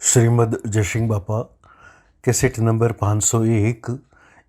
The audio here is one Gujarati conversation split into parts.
શ્રીમદ જયસિંહ બાપા કેસેટ નંબર 501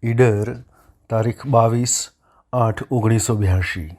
ઈડર તારીખ 22/8/1982।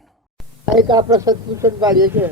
એક આપણો સત્પુરુષ જ પાડીએ છે.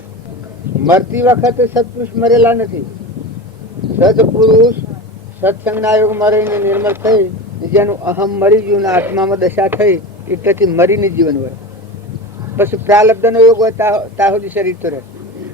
મરતી વખતે સત્પુરુષ મરેલા નથી. સત્પુરુષ સત્સંગના યોગમાં રહીને નિર્મળ થઈ જેનું અહમ મરી ગયું ને આત્મામાં દશા થઈ એટલેથી મરીને જીવન હોય. પછી પ્રાલબ્ધનો યોગ હોય ત્યાં સુધી શરીર તો રહે.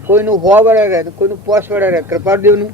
કોઈનું 100 વર્ષ રહે, કોઈનું 5 વર્ષ રહે. કૃપાળદેવનું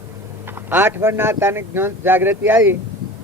8 વર્ષના તાને જ્ઞાન જાગૃતિ આવી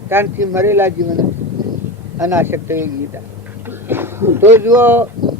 ત્યાંથી મરેલા જીવન અનાશક્ત યોગી હતા. તો જુઓ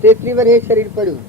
33 વર્ષે શરીર પડ્યું.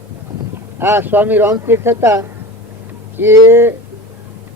આ સ્વામી રામતીર્થ હતા એ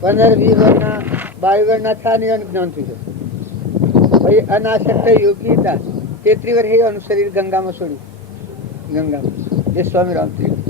15-20 વર્ષના 22 વર્ષના થયા ને જ્ઞાન થઈ ગયું. પછી અનાશક્ત યોગી હતા. 33 વર્ષે એનું શરીર ગંગામાં છોડ્યું. ગંગામાં એ સ્વામી રામતીર્થ.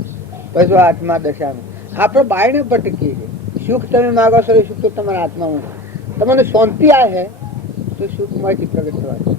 પછી આત્મા દશામાં આપણે બાયણે ભટકીએ છીએ. સુખ તમે માગો છો એ સુખ તો તમારા આત્મામાં. તમને શાંતિ આવે તો સુખમાંથી પ્રગટ થવાનું.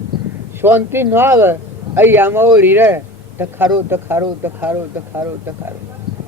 શાંતિ ન આવે અહીંયામાં ઓળી રહે ધખારો ધખારો ધખારો ધખારો ધખારો.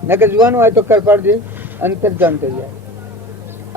નકર જોવાનું હોય તો કરપાડજી અંતર્જાન થઈ જાય,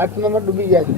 આત્મામાં ડૂબી જાય,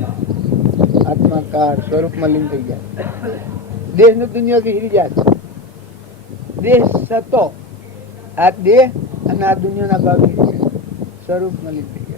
આત્માકાર સ્વરૂપમાં લીન થઈ જાય. દેહનું દુનિયા વિહરી જાય. દેહ સતો આ દેહ અને આ દુનિયાના ભાવ વિહરી જાય, સ્વરૂપમાં લીન થઈ જાય.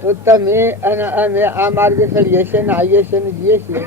તો તમે અને અમે આ માર્ગે ચડીએ છીએ ને આવીએ છીએ ને જઈએ છીએ.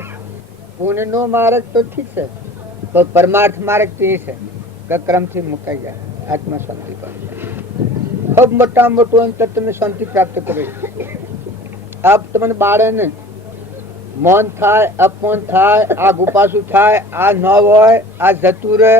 પુણ્યનો માર્ગ તો ઠીક છે, તો પરમાર્થ માર્ગ તે છે કે ક્રમથી મુકાઈ જાય, આત્મા શાંતિ પામે. ખૂબ મોટા મોટું અંતર તમે શાંતિ પ્રાપ્ત કરે. આપ તમને બાળે ને મૌન થાય, અપમાન થાય, આ ગુપાસું થાય, આ ન હોય, આ જતું રહે,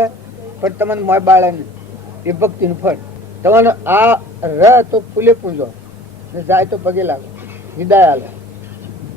પણ તમને મોય બાળે ને એ ભક્તિનું ફળ. તમને આ રહે તો ફૂલે પૂંજો ને જાય તો પગે લાગો, વિદાય આલે.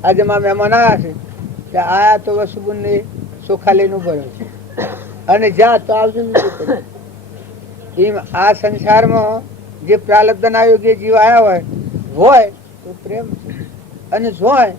આજે મારા મહેમાન આવ્યા છે ત્યાં આયા તો વસુબુનને ચોખા લઈને ઉભો રહ્યો છે અને જા તો આવજો. એમ આ સંસારમાં જે પ્રાલબ્ધના યોગ્ય જીવ આવ્યા હોય તો પ્રેમ છે, અને હોય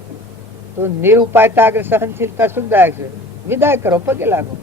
તો નિરુપાયતા કે સહનશીલતા સુખદાયક છે. વિદાય કરો, પગે લાગો.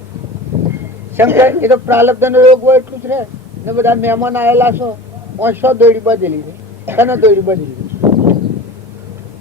શંકર એ તો પ્રાલબ્ધનો યોગ હોય એટલું જ રહે ને. બધા મહેમાન આવેલા છો 500 દોડી બધેલી છે, તને દોડી બદલી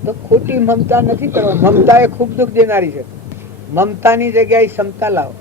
તો ખોટી મમતા નથી કરો. મમતા એ ખૂબ દુઃખ દેનારી છે. મમતાની જગ્યાએ ક્ષમતા લાવો.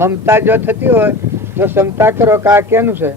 મમતા જો થતી હોય તો ક્ષમતા કરો કે આ કેનું છે,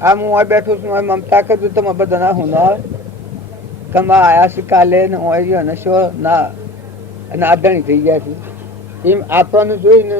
આ હું આ બેઠું છું મમતા કરું તો બધા હું ના કમા આયા છે કાલે ને હોય અને શો ના અને આદરણી થઈ ગયા છે. એમ આપણને જોઈને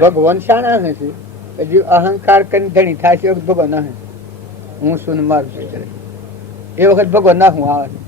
ભગવાન શાણા હશે. જે અહંકાર કરીને ધણી થાય છે ભગવાન હે હું શું ને મારું શું કરે એ વખત ભગવાન ના હું આવે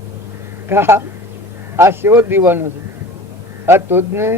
કા આ શેવો દીવાનો છે. આ તું જ ને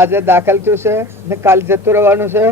આજે દાખલ થયું છે ને કાલે જતું રહેવાનું છે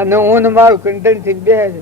અને હું ને મારું કંટન થી બે છે.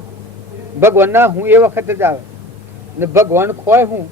ભગવાન ના હું એ વખત જ આવે ને ભગવાન ખોય હું.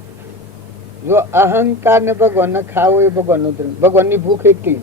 જો અહંકાર ને ભગવાન ને ખાવો એ ભગવાન નો ધર્મ. ભગવાન ની ભૂખ એટલી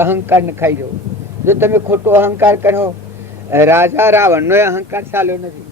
અહંકાર ને ખાઈ જવો. જો તમે ખોટો અહંકાર કરો, રાજા રાવણ નો અહંકાર ચાલ્યો નથી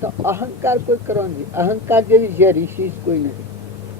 તો અહંકાર કોઈ કરવો નથી. અહંકાર જેવી જે ઋષિ કોઈ નથી.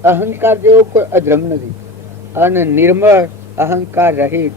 અહંકાર જેવો કોઈ અધર્મ નથી. અને નિર્મળ અહંકાર રહિત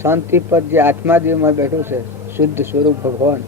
શાંતિપદ જે આત્માદેવમાં બેઠો છે શુદ્ધ સ્વરૂપ ભગવાન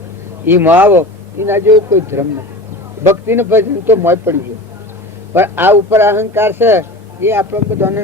એમાં આવો. એના જેવો કોઈ ધર્મ નથી. ભક્તિ ને ભજન તો મોય પડ્યું છે, પણ આ ઉપર અહંકાર છે એ આપણે બધાને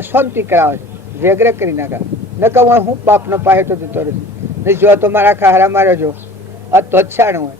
અશાંતિ કરાવે છે, વ્યગ્ર કરી નાખે. ન કહું હું પાપ ન પાહે તો જતો રહે નહીં. જો તો મારા ખારા મારે જો આ તો જ શાણ હોય.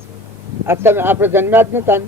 આ તમે આપણે જન્મ્યા જ નતા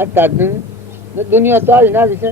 આ તાજનું દુનિયા તો આવી ના આવી છે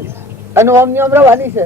અને ઓમની ઓમ રહેવાની છે.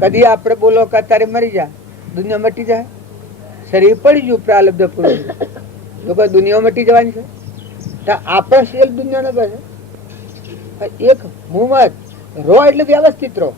કદી આપણે બોલો કે અત્યારે મરી જાય દુનિયા મટી જાય. શરીર પડી ગયું પ્રાલબ્ધ પૂરું લોકો દુનિયા મટી જવાની છે. આપણે શેલ દુનિયા ન બને. એક મુમત રો એટલે વ્યવસ્થિત રો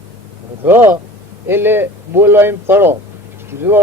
એટલે બોલો એમ પડો. જો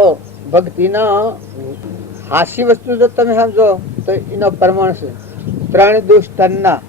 ભક્તિના હાસ્ય વસ્તુ જો તમે સમજો તો એનો પ્રમાણ છે 3 દોષ તનના,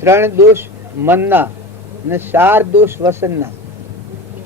3 દોષ મનના ને 4 દોષ વસનના.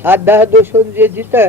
આ 10 દોષો જે જીતે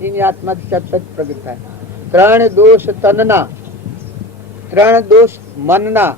એની આત્મા સતત પ્રગટ થાય. 3 દોષ તનના, 3 દોષ મનના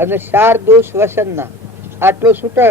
અને 4 દોષ વસનના. આટલો છૂટે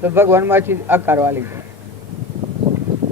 તો ભગવાન માંથી આકાર વાલી જાય.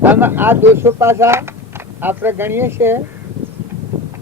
આમાં આ દોષો પાછા આપણે ગણીએ છીએ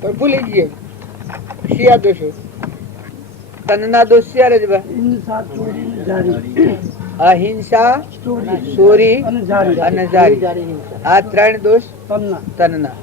પણ ભૂલી જઈએ. શિયા દોષો તનના દોષ ત્યારે જ અહિંસા, ચોરી અને જારી. આ 3 દોષ તનના.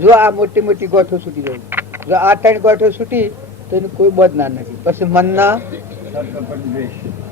જો આ મોટી મોટી ગોઠો છૂટી જાય, જો આ 3 ગોઠો છૂટી તો એનું કોઈ બદનાર નથી. પછી મનના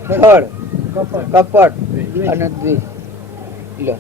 છળ, કપટ અને દ્વેષ. લો,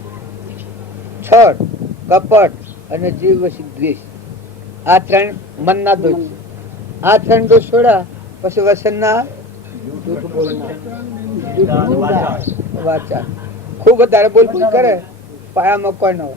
છળ, કપટ અને જીવ વશી દ્વેષ. આ 3 મનના દોષ છે. આ 3 દોષ છોડા પછી વસનના વાચા. ખૂબ વધારે બોલ કરે, પાયામાં કોઈ ન હોય.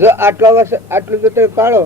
જો આટલું જો તમે પાડો,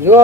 જો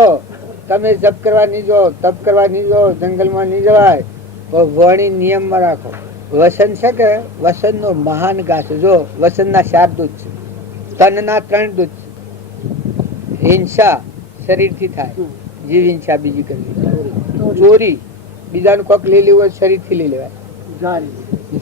તમે જપ કરવા નહીં જાઓ, તપ કરવા નહીં જાઓ, જંગલમાં નહીં જવાય, વણી નિયમમાં રાખો. વસન છે કે વસન નો મહાન ઘાસ. જો વસન ના 4 દૂધ છે, તન ના 3 દૂધ છે. હિંસા શરીર થી થાય, જીવ હિંસા બીજી કરવી. ચોરી બીજાનું કોક લઈ લેવું હોય શરીર થી લઈ લેવાય.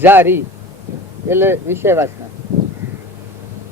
જારી એટલે વિષય વાસના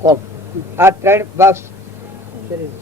કોક. આ 3 ભાવ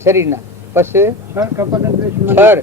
શરીરના. પછી છળ,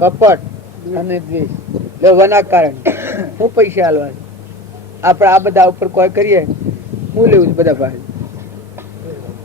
કપટ અને દ્વેષ. વના કારણે હું પૈસા હાલવા, આપણે આ બધા ઉપર કોઈ કરીએ, હું લેવું છું બધા પાસે.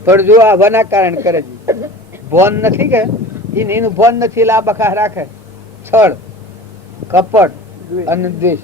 પણ જો આ વના કારણ કરે છે, ભોન નથી કે એનું ભોન નથી એટલે આ બખા રાખે. છળ, કપટ અને દ્વેષ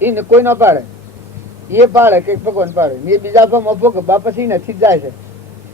એને કોઈ ન પાડે. એ પાડે કે ભગવાન પાડે, એ બીજા મફત બાપસી નથી જાય છે.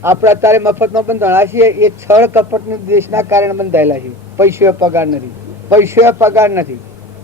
આપણે અત્યારે મફતમાં બંધાણા છીએ, એ છળ, કપટ ને દ્વેષ ના કારણે બંધાયેલા છે. પૈસો પગાર નથી, પૈસો પગાર નથી.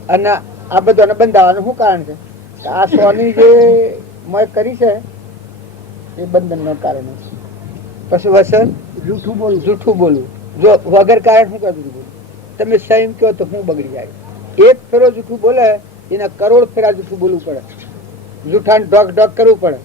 અને આ બધાને બંધાવાનું શું કારણ છે? આ સોની જે મેં કરી છે એ બંધન નો કારણ છે. પછી વસન જૂઠું બોલવું. જો વગર કારણ શું કહે જૂઠું બોલવું? તમે સંયમ કહો તો હું બગડી જાય. 1 ફેરો જૂઠું બોલે એના કરોડ ફેરા જૂઠું બોલવું પડે. જૂઠાને ઢોક કરવું પડે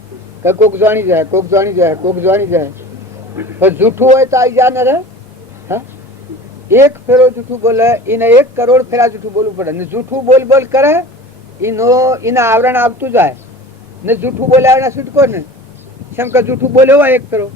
કે કોક જાણી જાય, કોક જાણી જાય, કોક જાણી જાય. પણ જૂઠું હોય તો આવી જાય ને રે. 1 ફેરો જૂઠું બોલે એને 1 કરોડ ફેરા જૂઠું બોલવું પડે. ને જૂઠું બોલ કરે એના આવરણ આવતું જાય ને જૂઠું બોલ્યા એના છૂટકો ને. કેમ કે જૂઠું બોલ્યો હોય 1 ફેરો,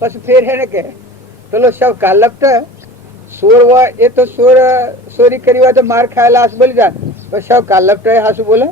પછી ફેર હે ને કે પેલો સૌ કાલપટ સોર હોય એ તો ચોરી કરી હોય તો માર ખાયેલા હાસ બોલી જાય. પછી સૌ કાલપટ હાસું બોલે.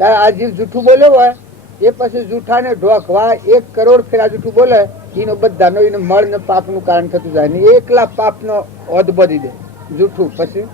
આ જીવ જૂઠું બોલ્યો હોય એ પછી જૂઠાને ઢોકવા 1 કરોડ ફેરા જૂઠું બોલે એનો બધાનો એને મળ ને પાપ નું કારણ થતું જાય ને એકલા પાપ નો ઓધ બધી દે જૂઠું. પછી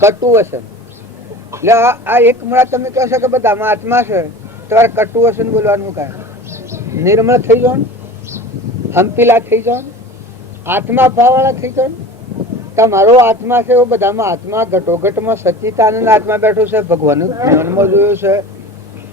કટુ વસન. એટલે આ એક મળા તમે કહો છો કે બધામાં આત્મા છે, તમારે કટુ વસન બોલવાનું કારણ નિર્મળ થઈ જાઓ, હંપીલા થઈ જાઓ, આત્મા ભાવવાળા થઈ જાઓ. તમારો આત્મા છે એવો બધામાં આત્મા ઘટોઘટમાં સચ્ચિદાનંદ આત્મા બેઠો છે. ભગવાન જ્ઞાનમાં જોયું છે.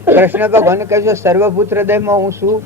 કૃષ્ણ ભગવાન કહે છે સર્વભૂત હૃદયમાં હું છું.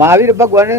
મહાવીર ભગવાન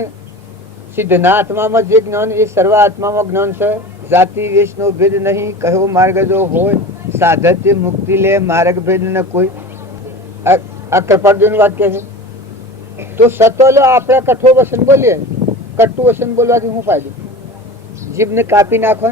સિદ્ધના આત્મામાં જે જ્ઞાન એ સર્વ આત્મામાં જ્ઞાન છે. જાતિ વેશનો ભેદ નહીં, કહ્યો માર્ગ જો હોય સાધત્ય મુક્તિ લે, માર્ગ ભેદ ન કોઈ. આ કૃપાળજીનું વાક્ય છે. તો સતોલો આપણે કઠોર વસન બોલીએ, કટુ વસન બોલવાથી શું ફાયદો? જીભને કાપી નાખો.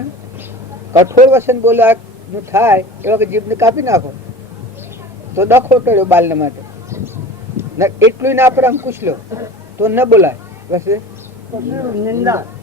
કઠોર વસન બોલવાનું થાય એવા કે જીભને કાપી નાખો તો ડખો ટળ્યો બાલને માટે. એટલું ના આપણે અંકુશ લો તો ન બોલાય. પછી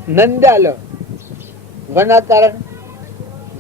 નંદા લો વના કારણ.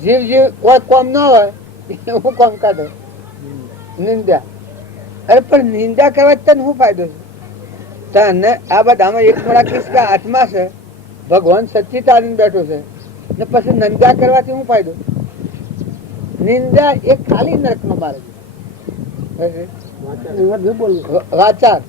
જીવ કોઈ કોમ ન હોય હું કોમ કાઢો નિંદા. અરે પણ નિંદા કરવા તને શું ફાયદો છે? તને આ બધામાં એક રાખીશ કે આત્મા છે, ભગવાન સચ્ચિદાનંદ બેઠો છે ને પછી નિંદા કરવાથી શું ફાયદો? નિંદા એ ખાલી નરક નો માર્ગ. વાચાર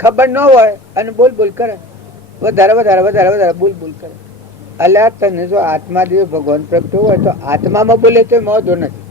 ખબર ન હોય અને બોલ કરે, વધારે બોલ કરે. અલ્યા તને જો આત્મા દેવ ભગવાન પ્રગટો હોય તો આત્મામાં બોલે તો મોઢો નથી,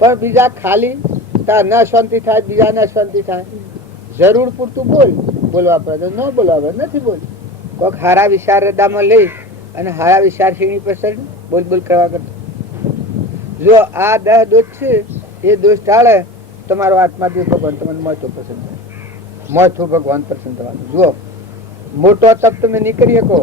પણ બીજા ખાલી ન શાંતિ થાય, બીજાને શાંતિ થાય. જરૂર પૂરતું બોલવા પડે, ન બોલવા પડે નથી બોલ. કોઈક હારા વિચાર હૃદયમાં લઈ અને હારા વિચાર શ્રેણી પર બોલ કરવા કરતો. જો આ 10 દોષ છે એ દોષ ટાળે તમારો આત્મા દેવ ભગવાન તમને મોટો પસંદ થાય. મોટો ભગવાન પસંદ થવાનું. જુઓ મોટો તપ તમે નહીં કરી શકો.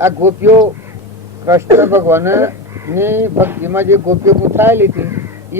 આ ગોપીઓ કૃષ્ણ ભગવાન ની ભક્તિમાં જે ગોપીઓ પૂછાયેલી હતી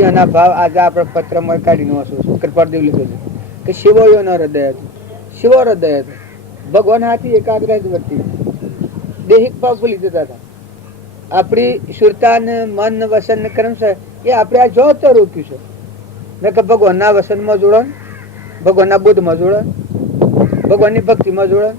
એના ભાવ આજે આપણે પત્રમાં કાઢીને વાંચો. કૃપાળદેવ લીધો છે કે શિવો નો હૃદય હતું, શિવો હૃદય હતું. ભગવાન હાથી એકાગ્ર જ વર્તી, દેહિક ભાવ ભૂલી જતા હતા. આપણી સુરતા ને મન ને વસન ને કર્મ છે એ આપણે આ જો તો રોક્યું છે ને કે ભગવાનના વસનમાં જોડો, ભગવાનના બોધમાં જોડો, ભગવાનની ભક્તિમાં જોડો.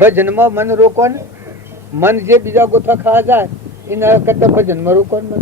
ભજનમાં મન રોકો ને, મન જે બીજા ગોથા ખાવા જાય એના કરતા ભજનમાં રોકો ને.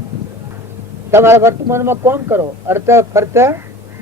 તમારા વર્તમાનમાં કોમ કરો, અર્થ ફરતા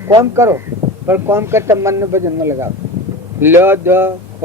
કોમ કરો, પણ કોમ કરતા મનને ભજનમાં લગાવો. લ દ ખ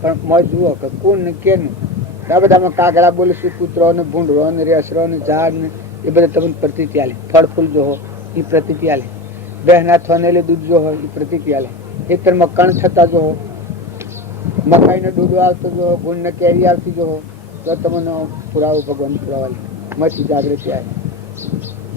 પણ મોજ જુઓ કે કોણ ને કેનું. આ બધામાં કાગડા બોલે છે, કૂતરો ને ભૂંડરો ને રેસરો ને ઝાડ ને એ બધા તમને પ્રતિતિ આલે. ફળ ફૂલ જો હો એ પ્રતિતિ આલે. બહેના થનેલે દૂધ જો હોય એ પ્રતિતિ આલે. ખેતરમાં કણ થતા જો હો, મકાઈ ને દૂધ આવતો જો હો, ગુણ ને કેરી આવતી જો હો, તો તમને પુરાવો ભગવાન પુરાવા લે. મથી જાગૃતિ આવે.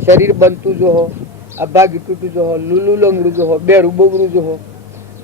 શરીર બનતું જો હો, અભાગી તૂટું જો હો, લૂલું લંગડું જો હો, બેરું બોબરું જો હો.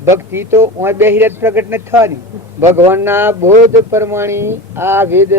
ભક્તિ તો બેહિરત પ્રગટ ને થવાની. ભગવાનના બોધ પ્રમાણે આ વેદ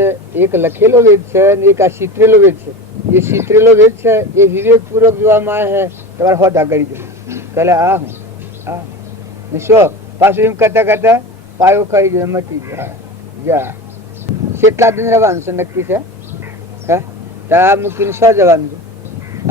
એક લખેલો વેદ છે અને એક આ ચિત્રેલો વેદ છે. એ ચિત્રેલો વેદ છે એ વિવેક પૂર્વક જોવામાં આવે છે. તમારે હોદા કરી દો કલે આ હું આ શું પાછું એમ કરતા કરતા પાયો ખાઈ ગયો મટી જા. કેટલા દિન રહેવાનું છે નક્કી છે? હે ત્યાં મૂકીને શું જવાનું છે?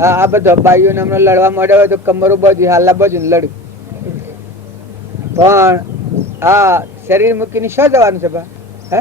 આ બધા બાઈઓને હમણાં લડવા મળ્યા હોય તો કમરો બાજુ હાલા બાજુ લડ, પણ આ શરીર મૂકીને શું જવાનું છે? હે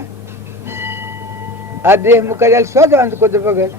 આ દેહ મૂકાઈ જાય શું જવાનું છે? કુદર વગર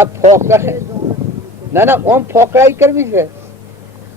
આ ફોકડ ના ના ઓમ ફોકડાઈ કરવી છે,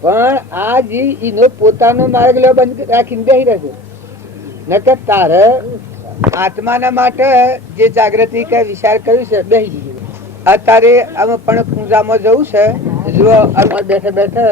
પણ આ જે એનો પોતાનો માર્ગ લેવા બંધ રાખીને બેસી રહેશે. નકર તારે આત્માના માટે જે જાગૃતિ કે વિચાર કર્યું છે બેસી દીધું. અત્યારે આમાં પણ પૂજામાં જવું છે, જો બેઠે બેઠે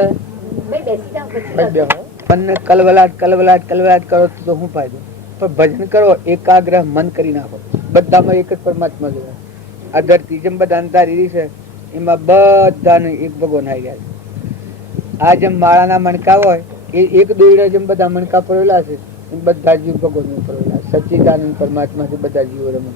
મનને કલવલાટ કલવલાટ કલવલાટ કરો તો શું ફાયદો? પણ ભજન કરો, એકાગ્ર મન કરી નાખો. બધામાં એક જ પરમાત્મા જોવાય. આ ધરતી જેમ બધા અંધારી છે એમાં બધાને એક ભગવાન આવી ગયા છે. આ જેમ માળાના મણકા હોય એ એક દોયડા જેમ બધા મણકા પરોયેલા છે એમ બધા જીવ ભગવાન પરોયેલા. સચ્ચિદાનંદ પરમાત્મા છે બધા જીવો રમે.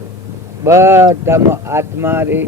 બધામાં આત્મા રે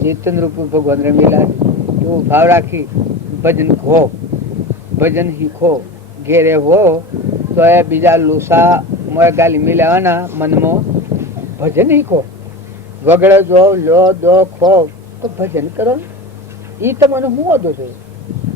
ચેતન રૂપ ભગવાન રમેલા છે. એવો ભાવ રાખી ભજન હો, ભજન શીખો. ઘેરે હો તો એ બીજા લોસા મોય ગાલી મિલાવાના મનમાં ભજન શીખો. વગડે જો લો દો ખો તો ભજન કરો. એ તમને શું વાંધો છે?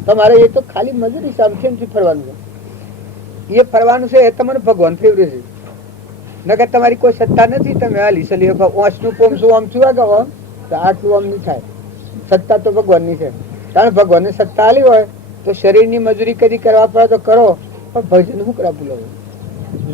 તમારે એ તો ખાલી મજૂરી સામથી ફરવાનું છે. એ ફરવાનું છે એ તમને ભગવાન ફેવરે છે. નકર તમારી કોઈ સત્તા નથી. તમે આ લીસલી ઓછનું પોમશું આમ છું આગળ તો આટલું આમ નહીં થાય. સત્તા તો ભગવાનની છે. કારણ ભગવાનની સત્તા આલી હોય તો શરીરની મજૂરી કદી કરવા પડે તો કરો, પણ ભજન શું કરવા ભૂલો?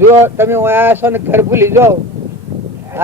જો તમે ઓયા છો ને ઘર ભૂલી જાઓ,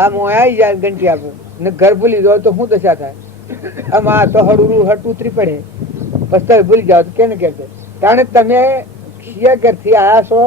આમ ઓયા જાય ઘંટી આપો ને ઘર ભૂલી જાઓ તો શું દશા થાય? આમાં તો હડું હટ ઉતરી પડે. પછી તમે ભૂલી જાઓ તો કેને કે? કારણ તમે ઘરથી આયા છો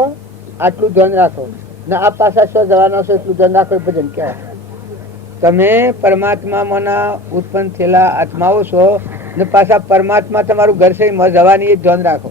આટલું ધ્યાન રાખો ને આ પાછા શું જવાના છો એટલું ધ્યાન રાખો. ભજન કહેવાય. તમે પરમાત્મામાંના ઉત્પન્ન થયેલા આત્માઓ છો ને પાછા પરમાત્મા તમારું ઘર છે જવાની એ ધ્યાન રાખો.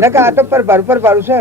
ને કે આ તો પરભારું છે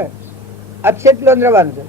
આ કેટલું અંદરવાનું છે.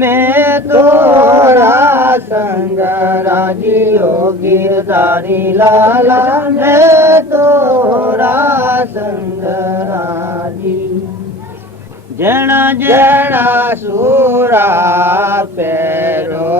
મેં તોરા સંગ રાજીઓ ગીરધારી લાલા, મેં તોરા સંગ રાજી. જણા જણા સુરા પેરો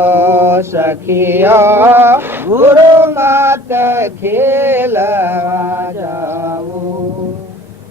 સખિયો, ગુરુ માત ખેલવા જાવું.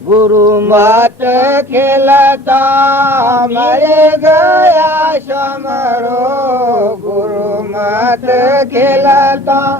ગુરુ માત ખેલતા મરે ગયા સમરો. ગુરુ માત ખેલતા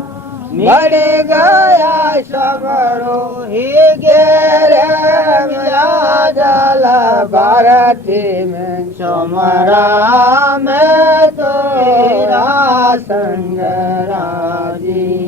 મરે ગયા સમરો. હે ઘેરે જલા ભારતી મેં સમરા, મેં તો સંગ રાજી.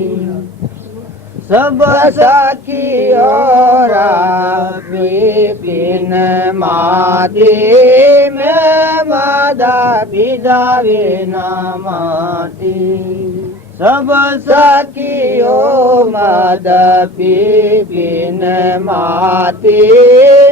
सब सखियो पिन माती में मादा पिदा विना माती. सब सखियो मादा पिन माती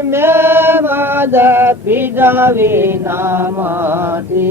में मादा पिदा विना माती.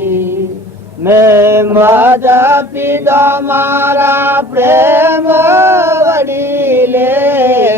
मैं माता पिता मारा प्रेम वडीले.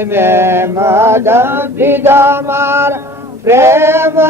मैं माता पिता मारा प्रेम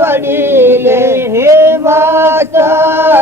वडीले. हे माता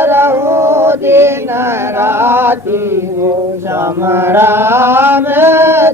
रहूं दिन राती वो श्याम राम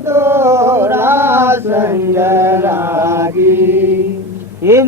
तोरा संग राजी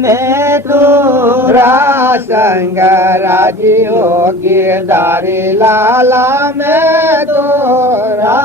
मैं तोरा संग राजी हो गिरधारी लाला मैं तोरा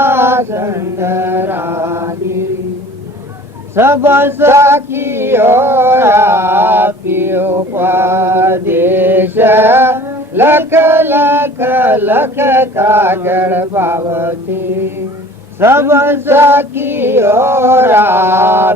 संग राजी सब सखियो पियो परदेश लख लख लख कागड़ पावती सब सखियो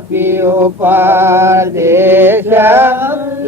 पियो परदेश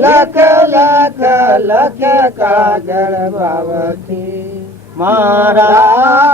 लख लख लख कागड़ पावती मारा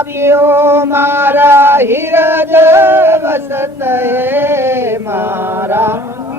पियो मारा हृदय वसत है मारा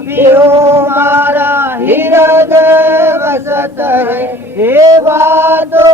पियो मारा हृदय वसत है हे बातो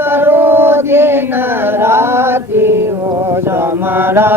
करो दिन राती हो जमरा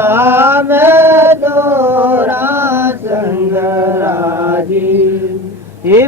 में तोरा संग राजी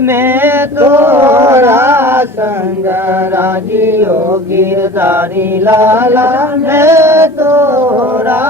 मैं तोरा संग राजी हो गिरधारी लाला मैं तोरा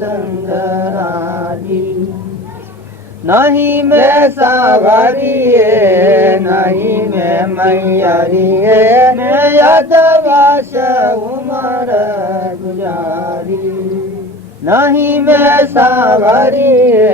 संग राजी नहीं मैं सावरिए नहीं मैं मैयरिए मैं यदवास उमर गुजारी नहीं मैं सावरिए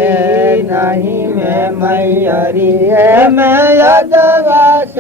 नहीं मैं मैयरिए मैं यदवास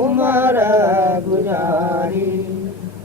उमर गुजारी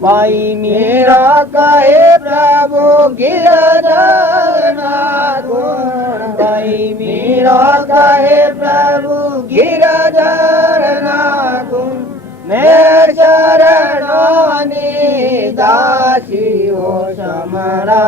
पाई मेरा कहे प्रभु गिरधर नागुण पाई मेरा कहे प्रभु गिरधर नागुण मैं शरणानी दासी हो समरा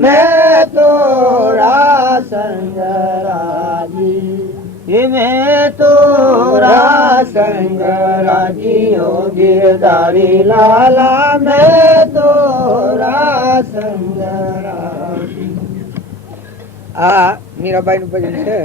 मैं तोरा संग राजी मैं तोरा संग राजी हो गिरधारी लाला मैं तोरा संग राजी આ મીરાબાઈ નું ભજન છે.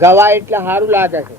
ગવા એટલે સારું લાગે છે,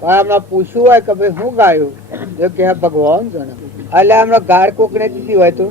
પણ હમણાં પૂછવું હોય કે ભાઈ હું ગાયું તો કે ભગવાન જાણે. એટલે હમણાં ગાળ કોકને દીધી હોય તો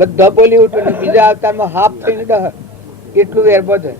બધા બોલી ઉઠે ને બીજા અવતારમાં હાફ થઈને દહ એટલું વેરબો છે.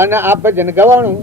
અને આ ભજન ગવાણું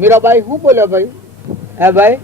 મીરાબાઈ શું બોલ્યો ભાઈ? હે ભાઈ,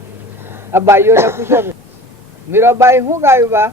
આ બાઈઓને પૂછો મીરાબાઈ શું ગાયું બા?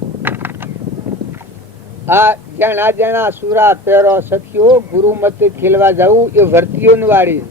આ જણા જણા સુરા પેરો સખીઓ ગુરુ મત ખેલવા જવું એ વર્તીઓ વાળી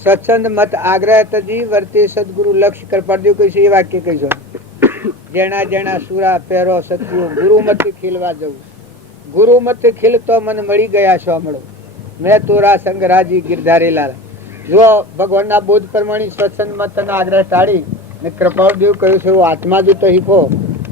સત્સંગ મત આગ્રહ તજી વર્તે સદગુરુ લક્ષ્ય કર પડ્યું કહીશું એ વાક્ય કહીશું. જણા જણા સુરા પેરો સખીઓ ગુરુ મત ખેલવા જવું ગુરુ મત ખેલતો મને મળી ગયા છો મળો મેં તોરા સંગ રાજી ગિરધારી લાલા. જો ભગવાનના બોધ પ્રમાણે સત્સંગ મત આગ્રહ ટાળી ને કૃપાળ દેવ કહ્યું છે આત્મા જો તો શીખો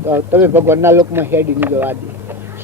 તો તમે ભગવાનના લોકમાં હેડી ની જવા દે.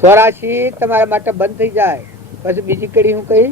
84 તમારા માટે બંધ થઈ જાય. પછી બીજી કડી હું કહી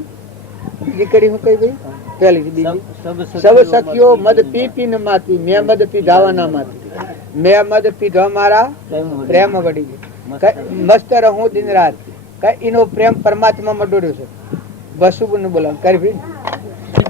ભાઈ પેલી બીજી સબ સખીઓ મદ પી પી ન માતી મેં મદ પીધાવાના માતી મેં મદ પીધો મારા પ્રેમ વડી મસ્ત રહું દિન રાત. એનો પ્રેમ પરમાત્મા માં ડોડ્યો છે. બસુ ને બોલા કરી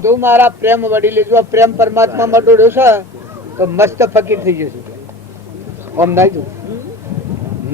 તું મારા પ્રેમ વડી લેજો. પ્રેમ પરમાત્મા માં ડોડ્યો છે તો મસ્ત ફકીર થઈ જશે. ઓમ નાઈ તું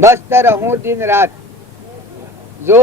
મસ્ત રહું દિન રાત. જો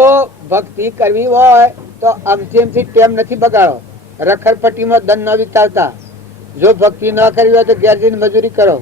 ભક્તિ કરવી હોય તો આમથી ટેમ નથી બગાડો. રખડપટ્ટીમાં દંડ ન વિતાવતા. જો ભક્તિ ન કરવી હોય તો ઘેર જઈને મજૂરી કરો.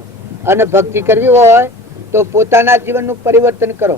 અને ભક્તિ કરવી હોય તો પોતાના જીવનનું પરિવર્તન કરો.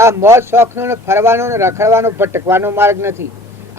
આ મોજ શોખનો ને ફરવાનો ને રખડવાનો ભટકવાનો માર્ગ નથી.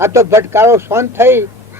આ તો ભટકારો શાંત થઈ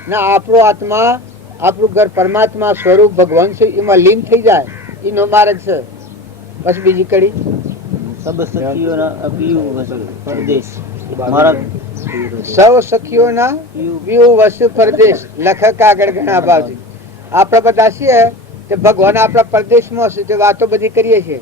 ને આપણો આત્મા આપણું ઘર પરમાત્મા સ્વરૂપ ભગવાન છે એમાં લીન થઈ જાય એનો માર્ગ છે. બસ બીજી કડી સૌ સખીઓના પીવું વસુ પરદેશ લખક આગળ ઘણા ભાવથી. આપણે બધા છીએ તે ભગવાન આપણા પરદેશમાં છે તે વાતો બધી કરીએ છીએ.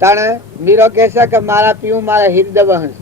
તાણે મીરો કહે છે કે મારા પીવું મારા હૃદય વહન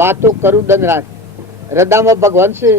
વાતો કરું દન રાત. હૃદયમાં ભગવાન છે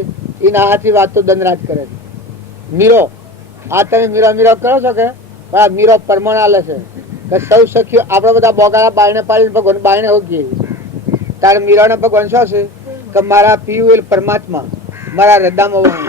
એના હાથી વાતો દન રાત કરે છે. મીરો આ તમે મીરો મીરો કરો છો કે મીરો પરમાણ આલે છે કે સૌ સખીઓ આપણે બધા બોગાળા બાયણે પાડીને ભગવાન બાયણે હોગીએ. તારે મીરાને ભગવાન શું છે કે મારા પીવું પરમાત્મા મારા હૃદયમાં વહન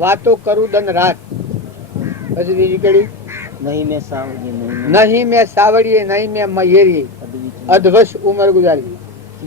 વાતો કરું દન રાત. પછી બીજી કડી નહીં મેં સાવડીએ નહીં મેં મયેરીએ અધવશ ઉંમર ગુજારી.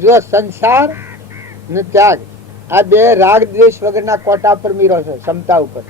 જો સંસાર ને ત્યાગ આ બે રાગ દ્વેષ વગરના કોટા પર મીરો છે, ક્ષમતા ઉપર.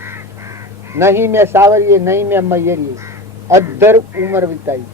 નહીં મેં સાવરીએ નહીં મેં મૈયરીએ, અધર ઉંમર વિતાઈ.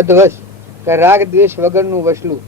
અધવશ કે રાગ દ્વેષ વગરનું વસલું.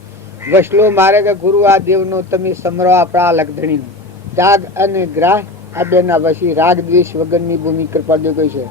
વસલો મારે કે ગુરુ આ દેવનો તમે સમરો આપણા લગધણીનો. ત્યાગ અને ગ્રાહ આ બેના વશી રાગ દ્વેષ વગરની ભૂમિ કૃપા દે ગઈ છે.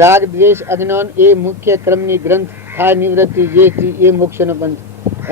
રાગ દ્વેષ અજ્ઞાન એ મુખ્ય ક્રમની ગ્રંથ થાય નિવૃત્તિ જેથી એ મોક્ષનો પંથ.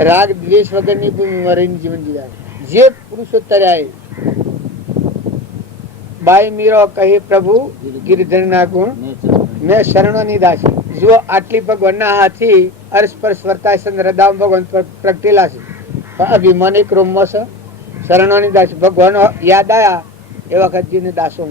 રાગ દ્વેષ વગરની ભૂમિમાં રહીને જીવન જીવાય. જે પુરુષો તર્યા બાઈ મીરો કહે પ્રભુ ગિરધરના ગુણ મેં શરણોની દાસી. જો આટલી ભગવાનના હાથી અરસ્પર્શ વર્તાય છે, હૃદયમાં ભગવાન પ્રગટેલા છે, પણ અભિમાન એક રોમમાં છે. શરણોની દાસી ભગવાન યાદ આયા એ વખત જીને દાસો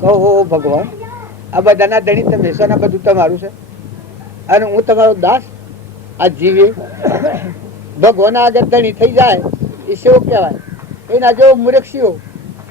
કહો ભગવાન આ બધાના ધણી તમે છો ને બધું તમારું છે અને હું તમારો દાસ. આ જીવે ભગવાન આગળ ધણી થઈ જાય એ સેવો કહેવાય. એના જેવો મૂર્ખશીઓ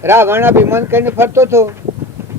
રાવણ અભિમાન કરીને ફરતો હતો.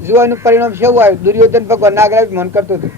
જોવાનું પરિણામ સેવું આવ્યું. દુર્યોધન ભગવાન આગળ અભિમાન કરતો હતો,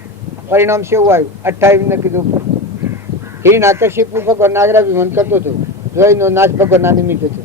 પરિણામ સેવું આવ્યું. 28 ને કીધું હિરણ્યકશિપુ ભગવાન આગળ અભિમાન કરતો હતો. જોઈનો નાશ ભગવાનના નિમિત્તે છે.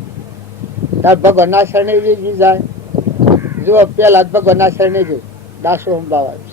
તાર ભગવાનના શરણે જાય. જો પેલા ભગવાનના શરણે જો દાસો સંભાવાય.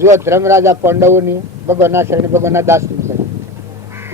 જો ધર્મરાજા પાંડવોની ભગવાનના શરણે ભગવાનના દાસ થાય.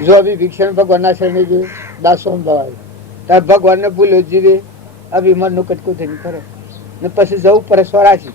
જો અભિભીક્ષણ ભગવાનના શરણે જો દાસો સંભાવાય. તાર ભગવાનને ભૂલ્યો જીવે અભિમાન નું કટકું થઈને ફરે ને પછી જવું પડે સ્વરાશી.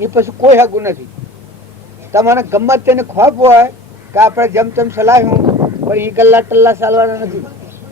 એ પછી કોઈ હગું નથી. તમારે ગમે તેને ખોફ હોય કે આપણે જેમ તેમ સલાહ્યું પણ એ ગલ્લા ટલ્લા ચાલવાના નથી.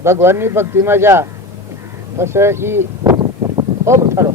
ભગવાનની ભક્તિમાં જા પછી એ ખૂબ ઠરો.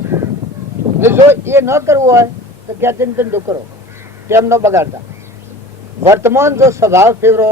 જો એ ન કરવું હોય તો ક્યાં ધંધો કરો, તેમ ન બગાડતા. વર્તમાન જો સ્વભાવ ફેરવો,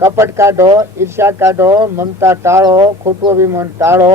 કપટ કાઢો, ઈર્ષ્યા કાઢો, મમતા ટાળો, ખોટું અભિમાન ટાળો,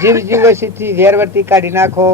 જીવ જીવસીથી વેરવર્તી કાઢી નાખો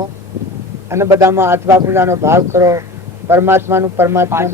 અને બધામાં આત્મા પૂજાનો ભાવ કરો. પરમાત્માનું પરમાત્મા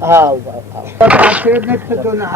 હા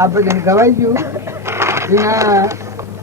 આ બધું ગવાઈ ગયું. એના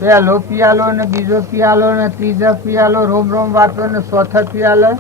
પેલો પિયાલો ને બીજો પિયાલો ને ત્રીજો પિયાલો રોમ રોમ વાતો ને ચોથો પિયાલો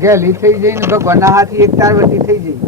ગેલી થઈ જઈ ને ભગવાનના હાથી એક તારવતી થઈ જઈ.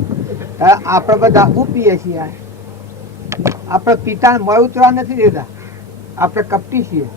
આપણે બધા શું પીએ છીએ? આપણે પિતાને મળ ઉતરવા નથી દેતા. આપણે કપટી છીએ.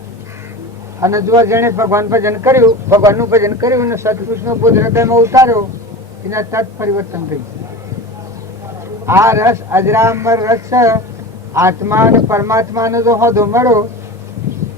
અને જો જેને ભગવાન ભજન કર્યું, ભગવાનનું ભજન કર્યું અને સત્પુરુષનો બોધ હૃદયમાં ઉતાર્યો એના તત પરિવર્તન થઈ. આ રસ અજરામર રસ છે. આત્મા અને પરમાત્માનો જો હોદો મળ્યો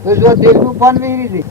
તો જો દેહનું પણ વિહરી દે.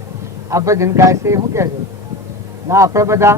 આ ભજન ગાય છે શું કે છે ના? આપણે બધા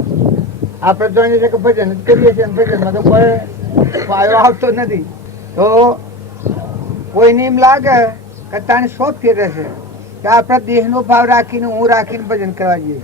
આપણે જાણીએ છીએ કે ભજન જ કરીએ છીએ. ભજનમાં તો કોઈ પાયો આવતો નથી. તો કોઈને એમ લાગે કે તાણે શોખ ફેરે છે કે આપણે દેહનો ભાવ રાખીને હું રાખીને ભજન કરવા જઈએ.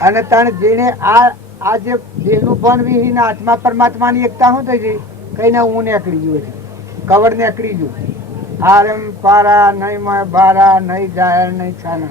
અને તાણે જેને આ જે દેહનું ભાન વિહીને આત્મા પરમાત્માની એકતા શું થઈ ગઈ? કઈને હું નીકળી ગયું છે, કવર નીકળી ગયું. આરમ પારા નહીં માં બારા નહીં જાહેર નહીં છાના.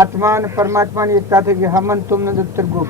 આત્મા અને પરમાત્માની એકતા થઈ ગઈ. હમન તુમને દત્તર ગુપ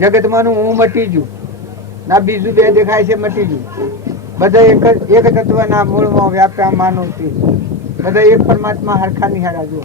જગતમાંનું હું મટી ગયું ના બીજું બે દેખાય છે મટી ગયું. બધા એક તત્વના મૂળમાં વ્યાપ્યા માનવ તે બધા એક પરમાત્મા હરખા નિહાળા જો.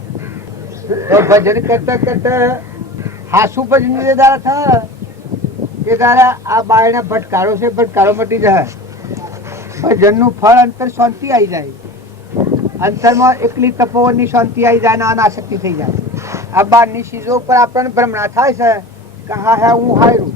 તો ભજન કરતા કરતા હાસુ ભજન દારા થા કે દારા આ બાયના ભટકારો છે, ભટકારો મટી જાય. ભજનનું ફળ અંતર શાંતિ આવી જાય. અંતરમાં એકલી તપોવનની શાંતિ આવી જાય અને અનાશક્તિ થઈ જાય. આ બારની ચીજો ઉપર આપણને ભ્રમણા થાય છે કે હા હા હું હાયરું,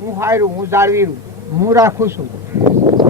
હું હાયરું, હું જાળવીરું, હું રાખું છું.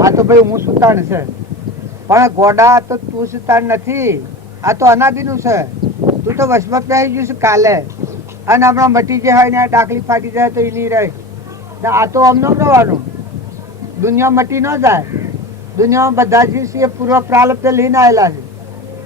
આ તો ભાઈ હું સુતાણ છે. પણ ગોડા તો તું સુતાણ નથી. આ તો અનાદિનું છે. તું તો વશમાં પહેરી ગયું છે કાલે અને હમણાં મટી જાય હોય ને ડાકલી ફાટી જાય તો એ નહીં રહે. આ તો અમને રહેવાનું. દુનિયા મટી ન જાય. દુનિયામાં બધા જ છે પૂર્વ પ્રાલબ્ધ લઈને આવેલા છે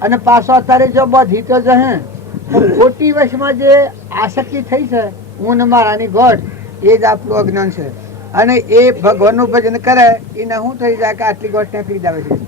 અને પાછો અત્યારે જો બધી તો જશે. ખોટી વશમાં જે આસક્તિ થઈ છે હું ને મારાની ગોઠ એ જ આપણું અજ્ઞાન છે. અને એ ભગવાનનું ભજન કરે એને શું થઈ જાય કે આટલી ગોઠ નીકળી જાય છે.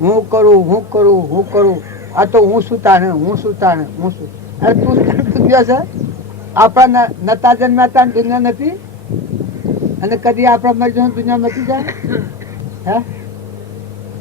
હું કરું, હું કરું, હું કરું. આ તો હું સુતાને, હું સુતાને, હું શું. અરે તું દુનિયા છે. આપણા નતા જન્મ્યા દુનિયા નથી અને કદી આપણા મરી જવાનું દુનિયા મટી જાય હે?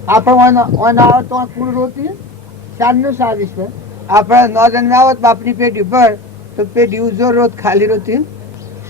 આપણે આવે તો કુળ રોતી ચાંદનું સાવીશ છે. આપણે ન જન્મ્યા હોત બાપની પેઢી પર તો પેઢી ઉજો રોત ખાલી રોતી.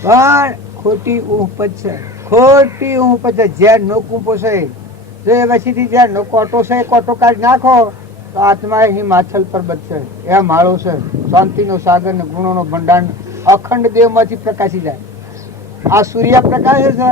પણ ખોટી ઊંઘ છે, ખોટી ઊંઘ છે. ઝેર નોકું પોસાય જો એ પછીથી જ્યાં કોટો છે એ કોટો કાઢી નાખો તો આત્મા એ હિમાચલ પર્વત છે, એ માળો છે, શાંતિનો સાગર ને ગુણોનો ભંડાર અખંડ દેવમાંથી પ્રકાશી જાય. આ સૂર્ય પ્રકાશ છે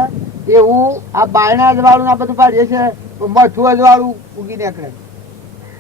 એવું આ બાયણા અજવાળું આ બધું પાડીએ છે, મઠું અજવાળું ઉગી નીકળે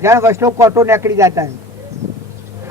જાણે વસલો કોટો નીકળી જતા.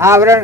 આવરણ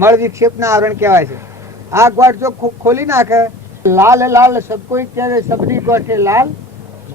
મળ વિક્ષેપના આવરણ કહેવાય છે. આ ગોઠ જો ખોલી નાખે, લાલ લાલ સબ કોઈ ત્યારે સબની ગોઠે લાલ,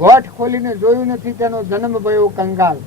ગોઠ ખોલીને જોયું નથી તેનો જન્મ ભયો કંગાલ,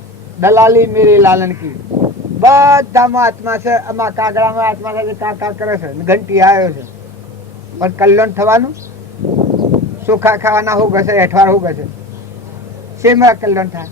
દલાલી મેરે લાલન કી. બધામાં આત્મા છે, આમાં કાગડામાં આત્મા સાથે કાકા કરે છે, ઘંટી આવ્યો છે, પણ કલ્યાણ થવાનું ચોખા ખાવાના હું ગશે, હેઠવાર હું ગશે, શેમાં કલ્યાણ થાય?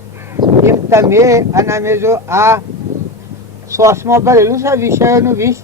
એમ તમે અને અમે જો આ શ્વાસમાં ભરેલું છે વિષયોનું વિષ,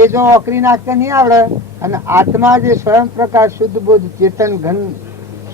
એ જો ઓકરી નાખતા નહીં આવડે, અને આત્મા જે સ્વયં પ્રકાશ શુદ્ધ બુદ્ધ ચેતન ઘન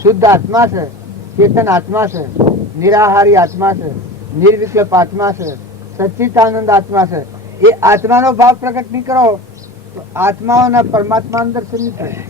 શુદ્ધ આત્મા છે, ચેતન આત્મા છે, નિરાહારી આત્મા છે, નિર્વિકલ્પ આત્મા છે, સચ્ચિદાનંદ આત્મા છે, એ આત્માનો ભાવ પ્રગટ નહીં કરો તો આત્માઓના પરમાત્મા અંદર નહીં થાય.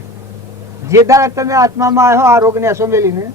જે દાડે તમે આત્મામાં આવ્યો આ રોગને અસો મેલીને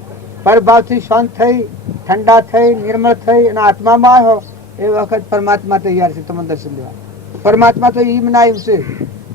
પરભાવથી શાંત થઈ, ઠંડા થઈ, નિર્મળ થઈ અને આત્મામાં આવ્યો એ વખત પરમાત્મા તૈયાર છે તમને દર્શન દેવા. પરમાત્મા તો ઈમ ના ઈમ છે.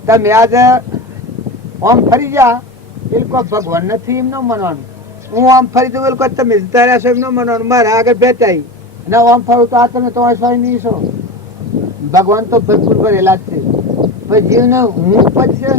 તમે આજે આમ ફરી જા એ લોકો ભગવાન નથી એમ ન માનવાનું. હું આમ ફરી દઉં એ લોકો તમે તાર્યા છો એમ ન માનવાનું. મારા આગળ બેચાઈ અને આમ ફરું તો આ તમે તમારે સ્વાય નહીં છો. ભગવાન તો ભરપૂર ભરેલા જ છે. પણ જીવને હું પદ છે,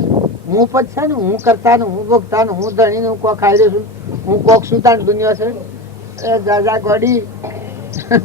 હું પદ છે ને, હું કરતા ને, હું ભોગતા ને, હું ધણી ને, હું કોક ખાઈ દઉં છું, હું કોક સુતા ને દુનિયા છે. એ જાજા ગોડી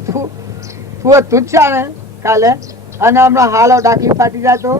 તું તું જ છે ને કાલે, અને હમણાં હાલો ડાકલી ફાટી જાય તો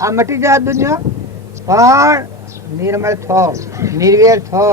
આ મટી જાય દુનિયા. પણ નિર્મળ થો, નિર્વેર થો,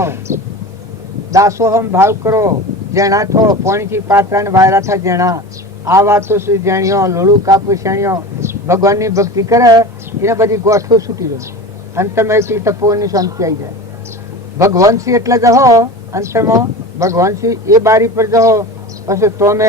દાસોહમ ભાવ કરો, જેણા થો, પોણીથી પાત્રા ને વાયરા થા જેણા. આ વાતો શું જેણીઓ લોળું કાપુ શેણીઓ ભગવાનની ભક્તિ કરે એને બધી ગોઠવું છૂટી જાય અને તમે એકલી તપોની શાંતિ આવી જાય. ભગવાન શ્રી એટલે જહો અંતમાં ભગવાન શ્રી એ બારી પર જહો પછી તમે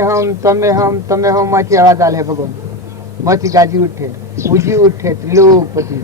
હમ માંથી અવાજ આલે ભગવાન માંથી ગાજી ઉઠે, ઉજી ઉઠે ત્રિલોકપતિ.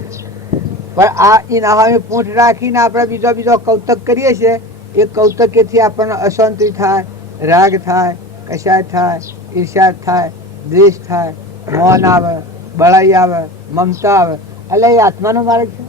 પણ આ એ નાહાની પૂંઠ રાખીને આપણે બીજો કૌતક કરીએ છીએ. એ કૌતકેથી આપણને અશાંતિ થાય, રાગ થાય, કશાય થાય, ઈર્ષ્યા થાય, દ્વેષ થાય, મૌન આવે, બળાઈ આવે, મમતા આવે. એટલે એ આત્માનો માર્ગ છે,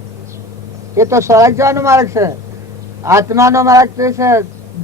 એ તો સ્વર્ગ જવાનો માર્ગ છે. આત્માનો માર્ગ તો છે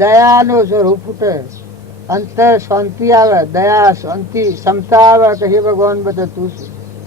દયાનો સ્વરૂપ ઉઠે, અંતર શાંતિ આવે, દયા શાંતિ ક્ષમતા આવે કે હે ભગવાન બધા તું,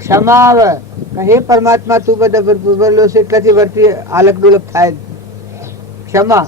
ક્ષમા આવે કે હે પરમાત્મા તું બધા ભરપૂર ભરેલો છે એટલાથી વર્તી આલક ડોલક થાય. ક્ષમા,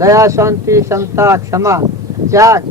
દયા, શાંતિ, ક્ષમતા, ક્ષમા, ત્યાગ.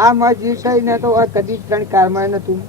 આ માં જીવ છે ને તો કદી ત્રણ કારમાં નતું.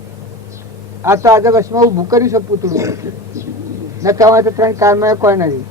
આ તો આજે બસમાં ઊભું કરી શકું પૂતળું ન કહેવાય તો ત્રણ કારમાં કોઈ નથી.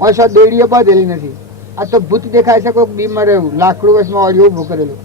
ઓછો દેડીએ બાંધેલી નથી. આ તો ભૂત દેખાય છે કોઈ બીમાર એવું લાકડું બસમાં ઓળિયો ઊભું કરેલું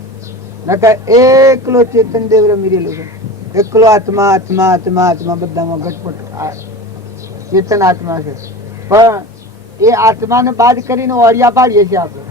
નકા એકલો ચેતન દેવ રમી રહેલો છે. એકલો આત્મા આત્મા આત્મા આત્મા બધામાં ઘટપટ ચેતન આત્મા છે. પણ એ આત્માને બાદ કરીને ઓળિયા પાડીએ છીએ આપણે.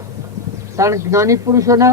કારણ જ્ઞાની પુરુષોને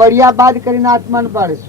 ઓળિયા બાદ કરીને આત્માને પાડે છે.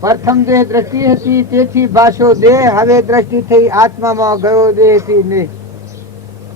પ્રથમ દેહ દ્રષ્ટિ હતી તેથી ભાષો દેહ, હવે દ્રષ્ટિ થઈ આત્મામાં ગયો દેહથી ને.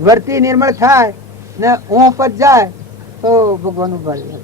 વર્તી નિર્મળ થાય ને હું પર જાય તો ભગવાન ઉભા રહે.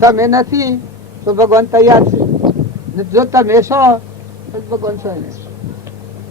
તમે નથી તો ભગવાન તૈયાર છે. જો તમે છો તો ભગવાન છો નહીં.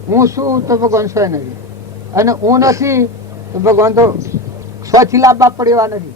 હું છું તો ભગવાન છો નથી. અને હું નથી તો ભગવાન તો સ્વથી લાભવા પડે એવા નથી.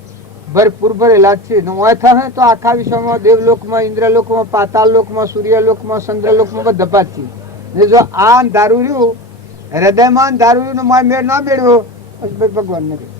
ભરપૂર ભરેલા જ છે. થાય તો આખા વિશ્વમાં દેવલોકમાં, ઇન્દ્રલોકમાં, પાતાળલોકમાં, સૂર્યલોકમાં, ચંદ્રલોકમાં બધા ભાત છે. ને જો આ અંધારું રહ્યું હૃદયમાં અંધારું રહ્યું ને મેળ ના મેળવ્યો પછી ભગવાન નથી.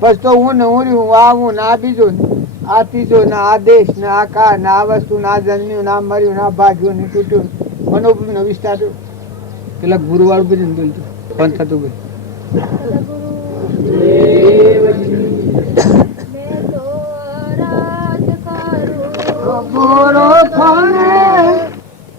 બસ તો હું ને હું રહ્યું, આ હું ને આ બીજો ને આ ત્રીજો ને આ દેશ ને આ કાર ને આ વસ્તુ ના જન્મ્યું ના મર્યું ના ભાગ્યું ને તૂટ્યું મનોભૂમિ નો વિસ્તાર પેલા ગુરુવાળું ભજન બોલતું પણ થતું ગયું.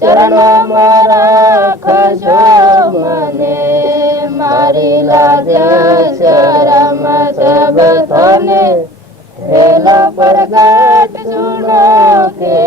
ચરણમાં રાખજો મને, મારી લાજ શરમ સબ થને, વેલો પ્રગટ સુનો કે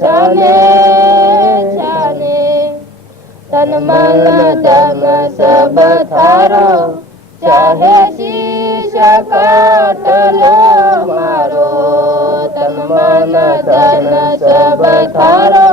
જાને જાને, તન મન ધન સબ થારો, ચાહે શીશ કાટલો મારો, તન મન અન ધન સબ થારો,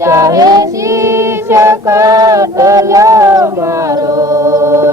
ચાહે શીશ કાટલ્યો મારો,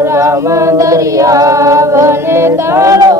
રામ દરિયાવને તારો,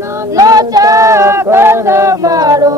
નો ચાકર મારો,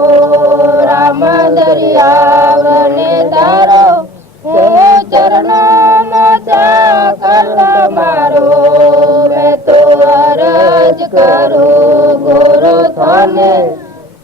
રામ દરિયાવને તારો, હું ચરણો નો ચાકર મારો, મેં તો અરજ કરું ગુરુ થાને,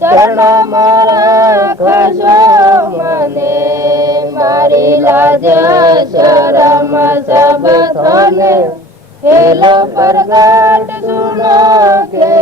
ચરણો મારા ખસો મને, મારી લાજ શરમ સબ થાને, હેલો પ્રગટ સુનો કે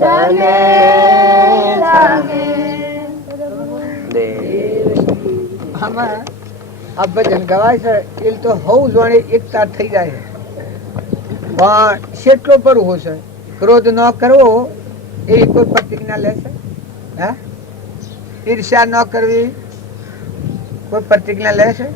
છાને લાગે. આમાં આ ભજન ગવાય છે એ તો હવ જોડે એકતા થઈ જાય પણ કેટલો પડવો છે, ક્રોધ ન કરવો એ કોઈ પ્રતિજ્ઞા લેશે? હા, ઈર્ષ્યા ન કરવી કોઈ પ્રતિજ્ઞા લેશે?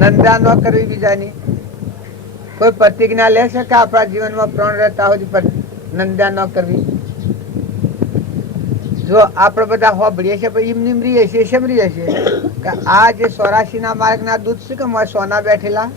નંદા ન કરવી બીજાની કોઈ પ્રતિજ્ઞા લેશે? કે આપણા જીવનમાં પ્રાણ રહેતા હોય નંદા ન કરવી? જો આપણે બધા હોબળીએ છીએ પછી એમ નીમરીએ છીએ, સમરીએ છીએ કે આ જે 84 માર્ગના દૂધ છે કે સોના બેઠેલા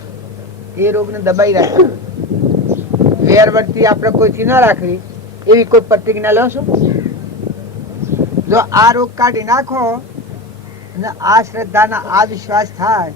એ રોગને દબાઈ રાખે, વેરવર્તી આપણે કોઈથી ન રાખવી એવી કોઈ પ્રતિજ્ઞા લો છો? જો આ રોગ કાઢી નાખો અને આ શ્રદ્ધાના આ વિશ્વાસ થાય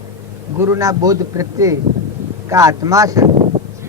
ગુરુના બોધ પ્રત્યે કે આત્મા છે,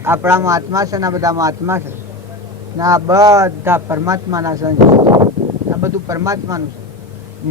આપણામાં આત્મા છે ને આ બધામાં આત્મા છે ને આ બધા પરમાત્માના સંત છે, આ બધું પરમાત્માનું છે.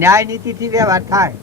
ન્યાય નીતિથી વ્યવહાર થાય,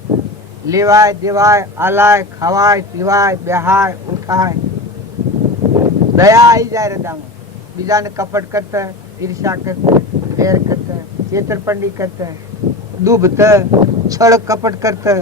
લેવાય દેવાય, આલાય ખાવાય પીવાય, બેહાય ઉઠાય, દયા આવી જાય હૃદયમાં, બીજાને કપટ કરતા, ઈર્ષા કરતા, વેર કરતા, છેતરપંડી કરતા, ડૂબતા, છળ કપટ કરતા,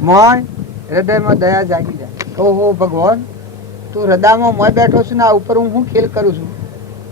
મોય હૃદયમાં દયા જાગી જાય. ઓહો ભગવાન, તું હૃદયમાં મોય બેઠો છું ને આ ઉપર હું ખેલ કરું છું,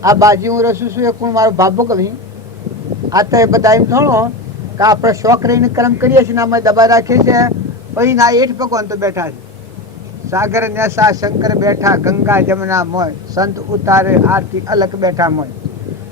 આ બાજી હું રસું છું એ કોણ મારો ભાભો કવી? આ તો એ બધા એમ થોડો કે આપણે શોખ રહીને કર્મ કરીએ છીએ ને અમે દબા રાખીએ છીએ, પછી ના 8 ભગવાન તો બેઠા છે, સાગર ન્યાસા શંકર બેઠા, ગંગા જમના મોય, સંત ઉતારે આરતી અલગ બેઠા મોય.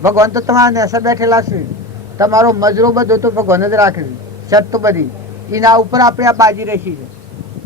ભગવાન તો તમારા નેસા બેઠેલા છે, તમારો મજરો બધો તો ભગવાન જ રાખે છે, છત તો બધી એના ઉપર આપણે આ બાજી રહી છે.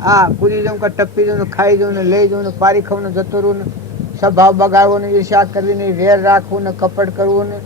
હા, કૂદી જાઉં કે ટપ્પી જાઉં ને ખાઈ જાઉં ને લઈ જાઉં ને પારી ખાવું ને જતું રહું ને સ્વભાવ બગાડવો ને ઈર્ષા કરવી ને વેર રાખવું ને કપટ કરવું ને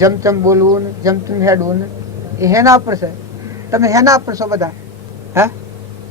જમચમ બોલવું ને જમચમ હેડવું ને એ હેના ઉપર છે. તમે હેના ઉપર છો બધા? હે,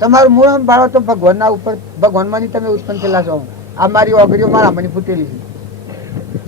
તમારું મૂળ સંભાળો તો ભગવાનના ઉપર, ભગવાનમાંની તમે ઉત્પન્ન થયેલા છો. આ મારી ઓગળીઓ મારામાંની ફૂટેલી છે,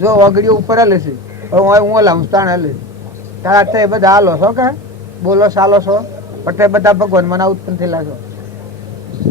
જો ઓગળીઓ ઉપર હલે છે પણ હું હલાવું તાણ હલે તારા તો એ બધા હાલો છો કે બોલો ચાલો છો પણ તે બધા ભગવાનમાંના ઉત્પન્ન થયેલા છો.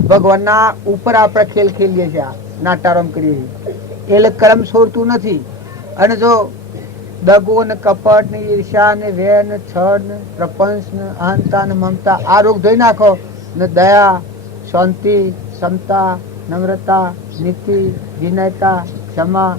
ભગવાનના ઉપર આપણે ખેલ ખેલીએ છીએ, નાટારમ કરીએ છીએ એટલે કર્મ છોડતું નથી. અને જો દગો ને કપટ ને ઈર્ષા ને વેર ને છળ ને પ્રપંચ ને અહંતા ને મમતા આ રોગ ધોઈ નાખો ને દયા, શાંતિ, ક્ષમતા, નમ્રતા, નીતિ, વિનયતા, ક્ષમા,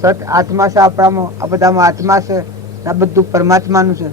સત આત્મા છે આપણામાં, આ બધામાં આત્મા છે, આ બધું પરમાત્માનું છે.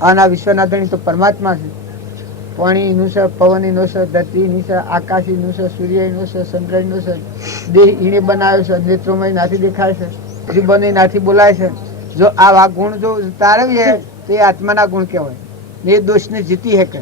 આના વિશ્વના ધણી તો પરમાત્મા છે. પાણીનું છે, પવનનું છે, ધરતીનું છે, આકાશીનું છે, સૂર્યનું છે, ચંદ્રનું છે, દેહ એને બનાવ્યો છે, નેત્રોમાં નાથી દેખાય છે, જીભોને નાથી બોલાય છે. જો આવા ગુણ જો તારવીએ તો એ આત્માના ગુણ કહેવાય. એ દોષને જીતી શકે.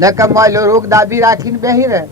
નકર માલો રોગ દાબી રાખીને બેસી રહે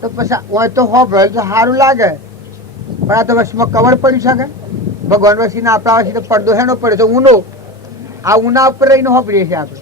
તો પછી હોય તો હોભળે તો સારું લાગે પણ આ તો વશમાં કવર પડી શકે. ભગવાન વસીને આપણા વસી તો પડદો હેનો પડે તો ઊનો, આ ઊના ઉપર રહીને હોભળીએ છીએ આપણે.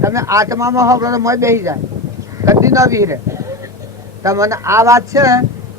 તમે આત્મામાં હોભળો તો મોય બેસી જાય, કદી ન વિહરે. તમને આ વાત છે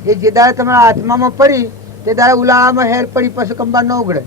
એ જે દાડે તમારા આત્મામાં પડી તે દાડે ઉલાળામાં હેર પડી પછી કંબાળ ન ઉગડે.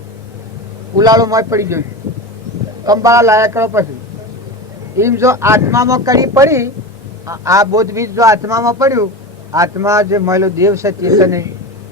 ઉલાળો મોય પડી ગયો, કંબાળા લાયા કરો પછી. એમ જો આત્મામાં કડી પડી, આ બોધ બીજ જો આત્મામાં પડ્યું, આત્મા જે મળેલો દેવ છે ચેતન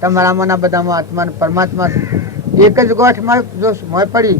તમારામાંના બધામાં આત્મા પરમાત્મા છે. એક જ ગોઠમાં જો મોય પડી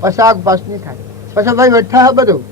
પછી આગ પાસ નહીં થાય. પછી ભાઈ બેઠા બધું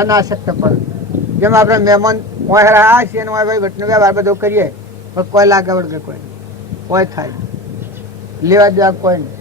અનાસક્ત પર જેમ આપણે મહેમાન મોહરા છીએ ને ભાઈ વટનો વ્યવહાર બધો કરીએ પણ કોઈ લાગે વળગે કોઈ થાય લેવા દેવા કોઈ નહીં.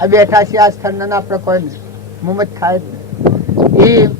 આ બેઠા છીએ આ સ્થળના આપણે કોઈ નહીં મુમત થાય જ નહીં. એ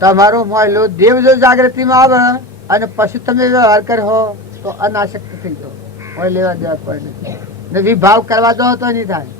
તમારો મોયલો દેવ જો જાગૃતિમાં આવે અને પછી તમે વ્યવહાર કર્યો તો અનાસક્ત થઈ જાઓ, કોઈ લેવા દેવા કોઈ નહીં. ને વિભાવ કરવા દો તો નહીં થાય.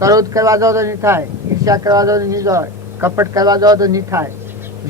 ક્રોધ કરવા જાઓ તો નહીં થાય, ઈર્ષ્યા કરવા જાઓ તો નહીં થાય, કપટ કરવા જાઓ તો નહીં થાય,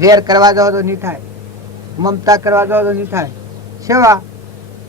વેર કરવા જાઓ તો નહીં થાય, મમતા કરવા જાઓ તો નહીં થાય. સેવા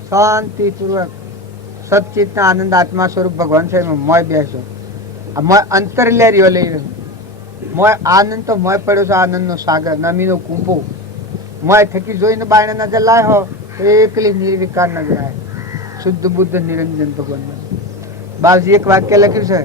શાંતિપૂર્વક સચિતના આનંદ આત્મા સ્વરૂપ ભગવાન છે એમાં મોય બેસો. આ મોય અંતર લેરીઓ લઈ રહ્યો મોય આનંદ તો મોય પડ્યો છે, આનંદનો સાગર નમીનો કૂંપો મોય થકી જોઈને બાયણે નજર લાય હો એકલી નિર્વિકાર નજર આવે. શુદ્ધ બુદ્ધ નિરંજન ભગવાન. બાપજી એક વાક્ય લખ્યું છે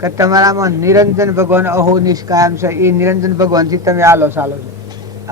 કે તમારામાં નિરંજન ભગવાન અહો નિષ્કાયમ છે. એ નિરંજન ભગવાન થી તમે આલો ચાલો છો.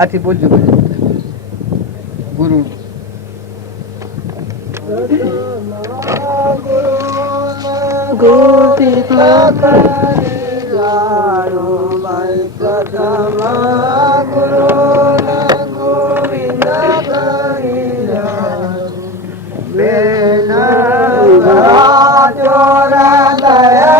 આથી બોલજો ગુરુ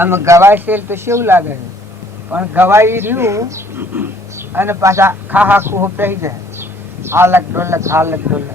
આમ ગવાય છે તો કેવું લાગે છે, પણ ગવાઈ રહ્યું અને પાછા ખાહા ખૂહો પહેરી જાય. હાલક ઢોલક હાલક ઢોલક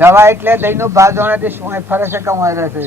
ગવાય એટલે દહીં નો ભાજવાના શું ફરે છે કમ રહેશે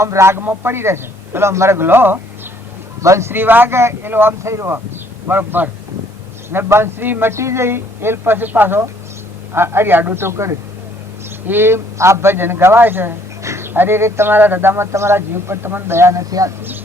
આમ રાગમાં પડી રહેશે. પેલો મરગલો બંસરી વાગે એલો આમ થઈ રહ્યો બરોબર ને બંસરી મટી જઈ એ પછી પાછો અડિયાડું તો કરે. એ આ ભજન ગવાય છે. અરે રે તમારા હૃદયમાં તમારા જીવ પર તમને દયા નથી આવતી.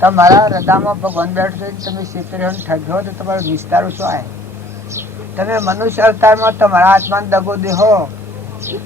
તમારા હૃદયમાં ભગવાન બેઠો તમે છેતર્યો ઠગ્યો તો તમારો વિસ્તારો શું આવે? તમે મનુષ્ય અવતારમાં તમારા આત્માને દગો દેહો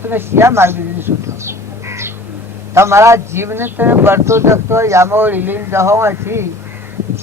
તમે શિયા માર્ગી છૂટો. તમારા જીવને તમે બળતો દખતો યામો રીલીન જહોથી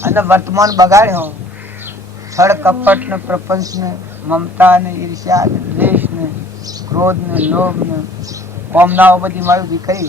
અને વર્તમાન બગાડ્યો. છળ કપટ ને પ્રપંચ ને મમતા ને ઈર્ષ્યા ને દ્વેષ ને ક્રોધ ને લોભ ને કોમનાઓ બધી મારું દીકરી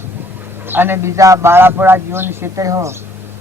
અને બીજા બાળાપોળા જીવન ક્ષેત્રે હો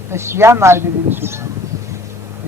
તો શિયા માર્ગે દીધું.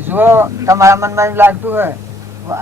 જો તમારા મનમાં એમ લાગતું હોય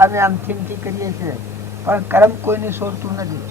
અમે આમથી કરીએ છીએ પણ કર્મ કોઈને છોડતું નથી.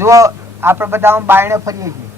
જો આપણે બધા બાયણે ફરીએ છીએ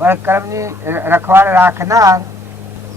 પણ કર્મની રખવાડ રાખનાર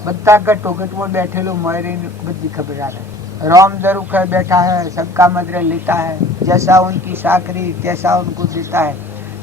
બધા ગટોગટમાં બેઠેલું મળી બધી ખબર રાખે. राम दरुख है बैठा है सबका मदरे लेता है जैसा उनकी साकरी तैसा उनको देता है.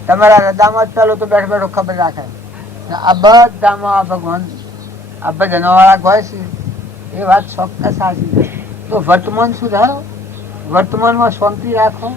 તમારા હૃદયમાં ચાલો તો બેઠો બેઠો ખબર રાખે. આ બધામાં ભગવાન આ ભજનવાળા હોય છે એ વાત ચોક્કસ સાચી છે. તો વર્તમાન સુધારો વર્તમાનમાં શાંતિ રાખો,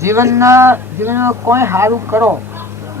જીવનમાં કોઈ સારું કરો,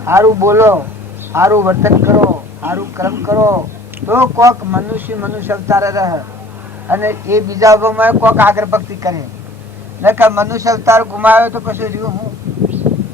સારું બોલો, સારું વર્તન કરો, સારું કર્મ કરો તો કોક મનુષ્ય અવતારે રહે અને એ બીજા અવતારમાં કોક આગળ ભક્તિ કરે. નકર મનુષ્ય અવતાર ગુમાવ્યો તો પછી રહ્યું હું?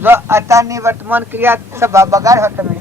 જો અત્યારની વર્તમાન ક્રિયા સભા બગાડો, તમે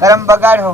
કર્મ બગાડો,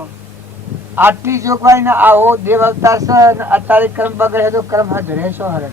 આટલી જોગવાઈ ને આવો દેવ અવતાર છે અત્યારે કર્મ બગડે તો કર્મ હદ રહેશો હરે.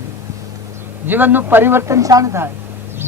જીવનનું પરિવર્તન શાણ થાય?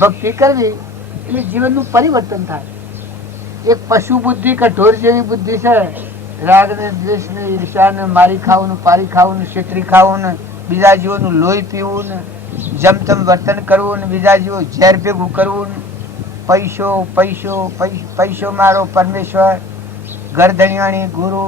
ભક્તિ કરવી એટલે જીવનનું પરિવર્તન થાય. એક પશુ બુદ્ધિ કે ઢોર જેવી બુદ્ધિ છે, રાગ ને દ્વેષ ને ઈર્ષા ને મારી ખાવું ને પારી ખાવું ને છેતરી ખાવું ને બીજા જીવોનું લોહી પીવું ને જમતમ વર્તન કરવું ને બીજા જીવો ઝેર ભેગું કરવું ને પૈસો પૈસો પૈસો મારો પરમેશ્વર, ઘરધણીયાણી ગુરુ,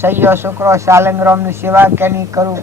સૈયો છોકરો સાલંગરામની સેવા કેની કરું,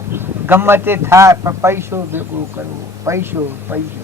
ગમે તે થાય પણ પૈસો ભેગું કરવું, પૈસો પૈસો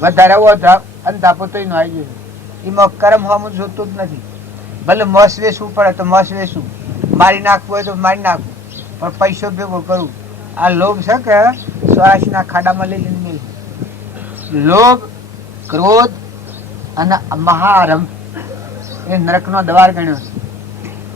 વધારે અંધાપો તો એનો આવી ગયો. એમાં કર્મ હોવાનું જોતું જ નથી. ભલે મસ વેચવું પડે તો મસ વેચવું, મારી નાખવું હોય તો મારી નાખવું, પણ પૈસો ભેગો કરવું. આ લોભ છે કે સ્વરાશના ખાડામાં લઈ જઈને મિલ. લોભ, ક્રોધ અને મહારમ એ નરકનો દ્વાર ગણ્યો છે.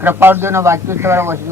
કૃપાળદેવનો વાંચ્યું તમારા વસ્તુ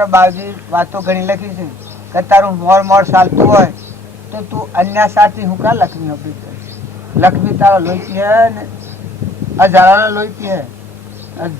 તો બાજી વાતો ઘણી લખી છે કે તારું મોર ચાલતું હોય તો તું અન્ય સાથે હું કા લક્ષ્મી અપીલ કરીશ? લક્ષ્મી તારો લોહીતી હે ને હજારોનો લોહીતી હે,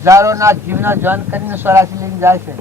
હજારોના જીવના જન કરીને સ્વરાશી લઈને જાય છે.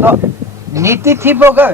તો નીતિથી ભોગવે,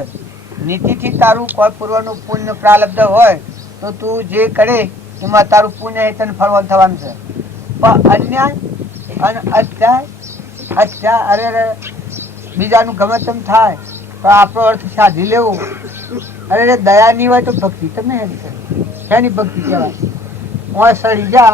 નીતિથી તારું કોઈ પૂર્વનું પુણ્ય પ્રારબ્ધ હોય તો તું જે કરે એમાં તારું પુણ્ય તને ફળવાનું થવાનું છે. પણ અન્યાય અને અત્યાર અરે બીજાનું ગમે તેમ થાય તો આપણો અર્થ સાધી લેવું. અરે દયા નહીં હોય તો ભક્તિ તમે એની કરી એની ભક્તિ કહેવાય. હું સડી જા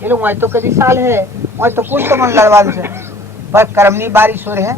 એટલે હું તો કદી સાલ હે હું તો કોણ તમને લડવાનું છે? પણ કર્મની બારી સોર હે.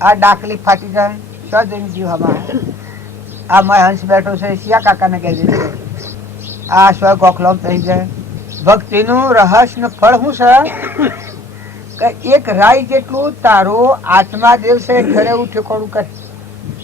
આ ડાકલી ફાટી જાય શું જઈને જીવ હવા. આ મેં હંસ બેઠો છે શિયા કાકાને કહી દે આ સ્વ ગોખલો થઈ જાય. ભક્તિનું રહસ્ય ફળ શું છે કે એક રાય જેટલું તારો આત્મા દેવ છે ઘરે એવું ઠેકોડું કરે,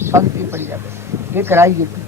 શાંતિ પડી જાય. એક રાય જેટલું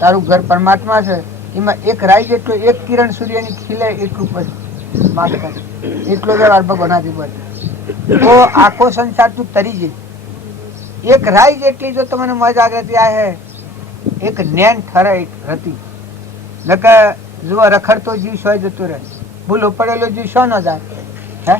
તારું ઘર પરમાત્મા છે, એમાં એક રાય જેટલું એક કિરણ સૂર્યની ખીલે એટલું પછી માફ કરે એટલો વ્યવહાર ભગવાનાથી બને તો આખો સંસાર તું તરી જાય. એક રાય જેટલી જો તમને મજ આગ્રતી આ હે એક નેન ઠરે હતી. નકર જુઓ રખડતો જીવ સોય જતો રહે, ભૂલો પડેલો જીવ સો ન જાય હે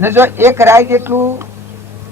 ને. જો એક રાય જેટલું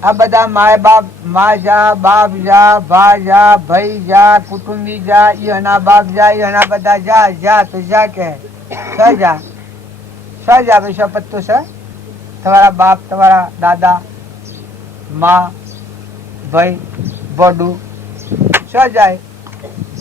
આ બધા માય બાપ, મા જા, બાપ જા, ભા જા, ભાઈ જા, કુટુંબી જા, એના બાપ જા, એના બધા જા જા તો જા કે સજા ભાઈ શું પત્તો છે? તમારા બાપ, તમારા દાદા, મા, ભાઈ, બોડું શું જાય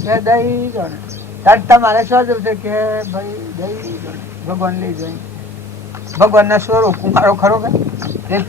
કે દઈ જોડે. તાર તમારે શું જવું છે કે ભાઈ દઈ જોડે ભગવાન લઈ જાય. ભગવાનના સ્વરૂપ મારો ખરો કે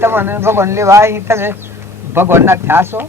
તમને ભગવાન લેવા તમે ભગવાનના થયા છો?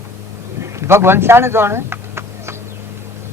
ભગવાન શાને જાણે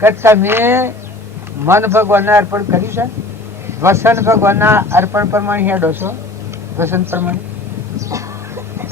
કે તમે મન ભગવાનને અર્પણ કર્યું છે, વસન ભગવાનના અર્પણ પ્રમાણે હેડો છો, વસન પ્રમાણે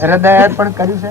હૃદય અર્પણ કર્યું છે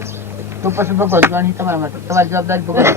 તો પછી ભગવાન જાણી તમારા માટે તમારી જવાબદારી ભગવાન.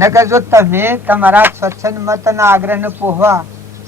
નકર જો તમે તમારા સ્વચ્છંદ મતના આગ્રહને પોહવા,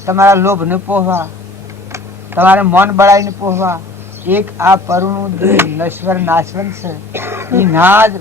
તમારા લોભને પોહવા, તમારે મન બળાઈને પોહવા, એક આ પરનું નશ્વર નાશવંત છે એ ના જ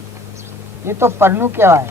એ તો પરનું કહેવાય.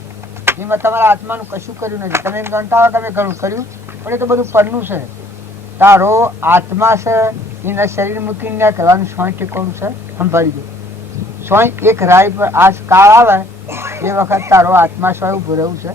એમાં તમારા આત્માનું કશું કર્યું નથી. તમે એમ ગણતા હોય તમે ઘણું કર્યું પણ એ તો બધું પરનું છે. તારો આત્મા છે એના શરીર મૂકીને કરવાનું સોય ટેકોનું છે સંભાળી દે. સોય એક રાય પર આ કાળ આવે એ વખત તારો આત્મા સોય ઉભું રહેવું છે.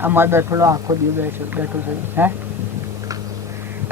આમાં બેઠેલો આખો દિવસ બેઠો છે હે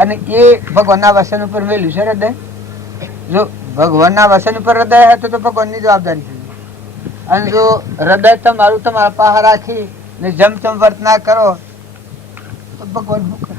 અને એ ભગવાનના વસન ઉપર મેલ્યું છે હૃદય. જો ભગવાનના વસન ઉપર હૃદય હતું તો ભગવાનની જવાબદારી છે. અને જો હૃદય તમારું તમારા પાસે રાખી ને જમતમ વર્તના કરો તો ભગવાન શું કરે?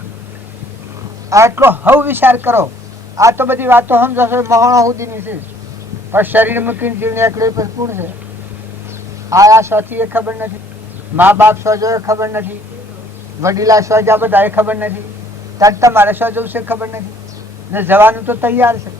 આટલો હવ વિચાર કરો. આ તો બધી વાતો સમજાશે મહાણા સુધીની છે પણ શરીર મૂકીને જીવને એકલો પછી કોણ છે? આ સ્વથી એ ખબર નથી, મા બાપ સ્વજો એ ખબર નથી, વડીલા સ્વજા બધા એ ખબર નથી, તમારે શું જવું છે ખબર નથી ને જવાનું તો તૈયાર છે.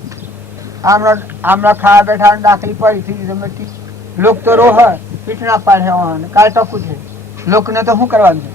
આમણા ખાવા બેઠા દાખલી પડી થઈ જમતી લોક તો રોહ પીટના પાડે કાલ ટોકું છે. લોકને તો શું કરવાનું છે?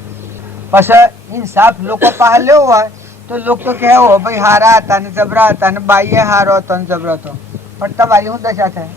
પછી ઇન્સાફ લોકો પાસે લેવો હોય તો લોકો તો કહે હો ભાઈ હારા હતા ને જબરા હતા ને બાઈએ હારો હતો ને જબરો હતો, પણ તમારી શું દશા થાય?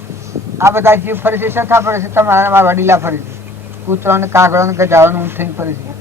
આ બધા જીવ ફરે છે, સથા ફરે છે, તમારા વડીલા ફરે છે, કૂતરો ને કાગડો ને ગજાવાનો ઊંઠીને ફરે છે.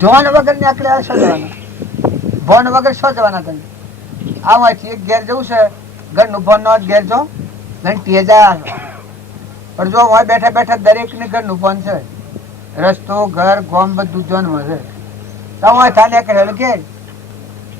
ધોન વગર નીકળ્યા શું જવાના? ભોન વગર શું જવાના? તમે આમાંથી એક ઘેર જવું છે, ઘરનું ભોન નો ઘેર જો ઘંટી હજાર, પણ જો હોય બેઠા બેઠા દરેક ને ઘરનું ભોન છે, રસ્તો ઘર ગોમ બધું જોન છે. તમે થાને કરેલું કે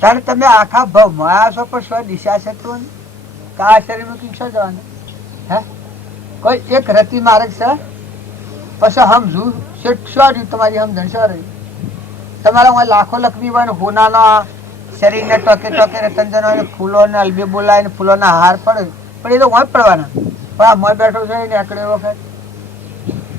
તારે તમે આખા ભવમાં આવ્યા છો, પણ શું દિશા છે તું કા શરીર મૂકી શું જવાનું? હે કોઈ એક રતી માર્ગ છે, પછી સમજુ શું રહ્યું તમારી સમજણ શું રહી? તમારા લાખો લક્ષ્મી હોય ને હોનાનો શરીરને ટોકે ટોકે રતનજનો ફૂલો ને અલબી બોલાય ને ફૂલોના હાર પડે, પણ એ તો હોય પડવાના. પણ આ મોય બેઠો છે ને એકડે વખત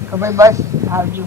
કે ભાઈ બસ આવજો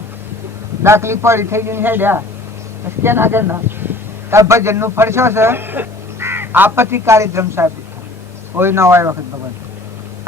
દાખલી પડી થઈ ગઈ હેડ્યા બસ ક્યાં આગળ ના ભજન નું ફરશો છે. આપત્તિકારી ધ્રમસાહેબ કોઈ ના હોય વખત ભગવાન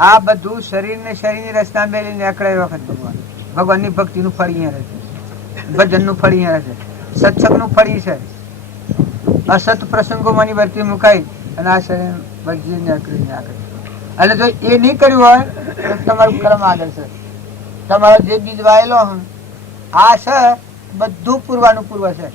આ બધું શરીર ને શરીરની રચના મેળવી નીકળે વખત ભગવાન ભગવાનની ભક્તિ નું ફળ અહીંયા રહે છે, ભજન નું ફળ અહીંયા રહે છે, સત્સંગ નું ફળ છે. અસત પ્રસંગોમાંની વર્તી મુકાઈ અને આ શરીર બધી નીકળી આગળ. એટલે જો એ નહીં કર્યું હોય તો તમારું કર્મ આગળ છે. તમારો જે બીજ વાયેલો આ છે બધું પૂરવાનું પૂર્વ છે.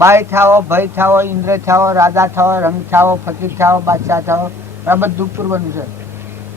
બાઈ થાવો, ભય થાવો, ઇન્દ્ર થાવો, રાજા થાવો, રંગ થાવો, ફકીર થાવો, બાદશાહ થાવો, આ બધું પૂર્વનું છે.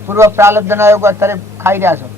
પૂર્વ પ્રાલબ્ધના યોગ અત્યારે ખાઈ રહ્યા છો.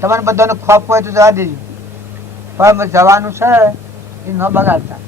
તમારે બધાને ખોફ હોય તો જવા દેજો, પણ જવાનું છે એ ન બગાડતા.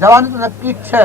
જવાનું તો નક્કી જ છે.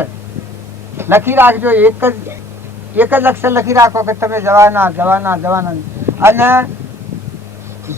લખી રાખજો, એક જ અક્ષર લખી રાખો કે તમે જવાના જવાના જવાના. અને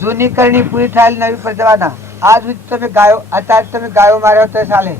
જૂની કરણી પૂરી થયેલી નવી પર જવાના. આજ સુધી તમે ગાયો, અત્યારે તમે ગાયો માર્યો તો ચાલે.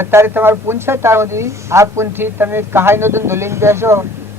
અત્યારે તમારું પુણ્ય છે ત્યાં સુધી આ પુણ્યથી તમે કહાઈનો ધંધો લઈને બેસો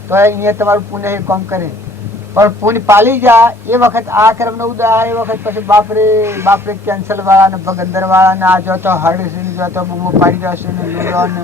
તો અહીંયા તમારું પુણ્ય એ કામ કરે. પણ પુણ્ય પાલી જાય એ વખત આ કર્મનો ઉદય એ વખત પછી બાપરે બાપરે કેન્સર વાળા ને ભગંદર વાળા ને આ જો તો હરડે જો તો બૂમો પાડી જશે ને લૂડો ને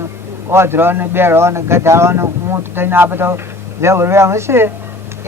ઓધરો ને બેડો ને ગધાડો ને ઊંટ થઈને આ બધો વ્યવહાર હશે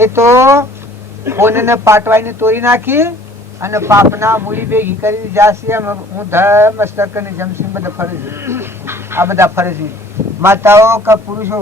એ તો કોને પાટવાઈને તોડી નાખી અને પાપના મૂડી ભેગી કરી જાશે. હું ધર્મ મસ્તક ને જમસિંહ બધા ફરે છે, આ બધા ફરે છે. માતાઓ કે પુરુષો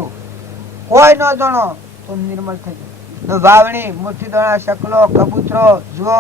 કોઈ ન જાણો તો નિર્મળ થઈ જાય. વાવણી મુઠ્ઠી દોણા શકલો કબૂતરો જુઓ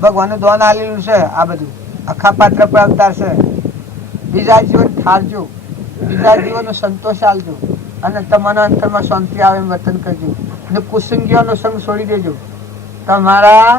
ભગવાનનું દોન આલેલું છે. આ બધું આખા પાત્ર પર અવતાર છે. બીજા જીવન ઠારજો, બીજા જીવનનો સંતોષ આલજો અને તમારા અંતરમાં શાંતિ આવે એમ વર્તન કરજો. ને કુસંગીઓનો સંગ છોડી દેજો. તમારા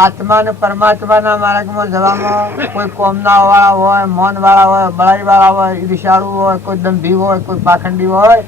આત્મા ને પરમાત્માના માર્ગમાં જવામાં કોઈ કોમના વાળા હોય, મૌન વાળા હોય, બળાઈ વાળા હોય, ઈર્ષાળુ હોય, કોઈ દંભી હોય, કોઈ પાખંડી હોય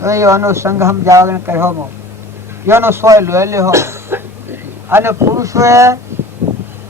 તો એનો સંગ સમજાવવા કહો, એનો સોય લોહી લેહો. અને પુરુષોએ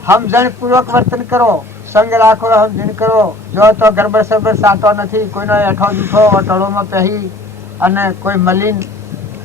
સમજણ પૂર્વક વર્તન કરો, સંગ રાખો, સમજણ કરો. જો તો ગરબડ સગડ સાતો નથી, કોઈનો એઠો દીઠો ટળોમાં પહેરી અને કોઈ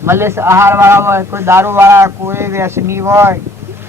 મલેશ આહાર વાળા હોય, કોઈ દારૂ વાળા, કોઈ વ્યસની હોય,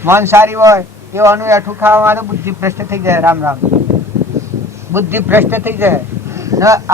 માંસાહારી હોય એવાનું એઠું ખાવામાં બુદ્ધિ ભ્રષ્ટ થઈ જાય. રામ રામ, બુદ્ધિ ભ્રષ્ટ થઈ જાય.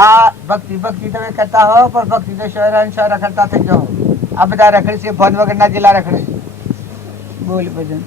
આ ભક્તિ ભક્તિ તમે કરતા હો પણ ભક્તિ તો શહેર રખડતા થઈ જાઓ. આ બધા રખડે છે ભન વગરના જિલ્લા રખડે. બોલ ભજન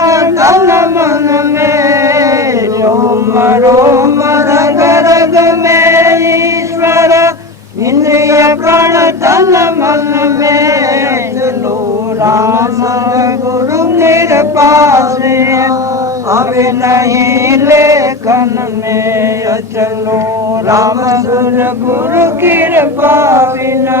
હવે નહીં લેખન में अचलो राम सुर गुरु कृपा बिना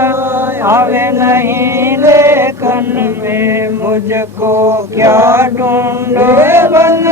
હવે નહીં લેખન में मुझको क्या ढूंढे वन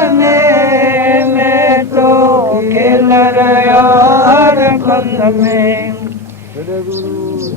में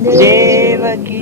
देव की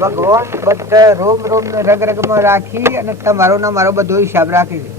ભગવાન બધા રોમ રોમ ને રગ રગ માં રાખી અને તમારો ને મારો બધો હિસાબ રાખી દે.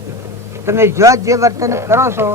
તમે જો જે વર્તન કરો છો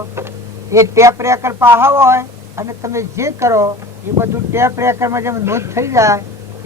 એ ટેપ રેકર પાહા હોય અને તમે જે કરો એ બધું ટેપ રેકર માં જેમ નોંધ થઈ જાય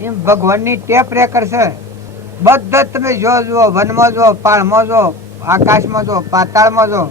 એમ ભગવાનની ટેપ રેકર છે. બધા તમે જો વનમાં જો, પાળમાં જો, આકાશમાં જો, પાતાળમાં જો,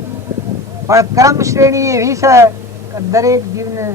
પણ ક્રમ શ્રેણી એવી છે કે દરેક જીવને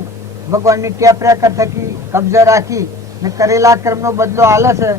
ભગવાનની ટેપ રેકર થકી કબજો રાખી ને કરેલા કર્મનો બદલો આલે છે.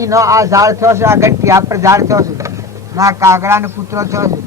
ઈનો આ ઝાડ થયો છે, આ ઘંટી પર ઝાડ થયો છે, ના કાગડા ને કૂતરો થયો છે.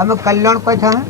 અમે કલ્યાણ કોઈ થાય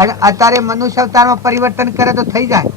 અને અત્યારે મનુષ્ય અવતારમાં પરિવર્તન કરે તો થઈ જાય.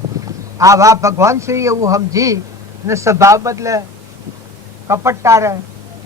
આવા ભગવાન શ્રી એવું સમજી ને સ્વભાવ બદલે, કપટ ટાળે,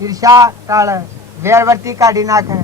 ઈર્ષા ટાળે, વેરવર્તી કાઢી નાખે,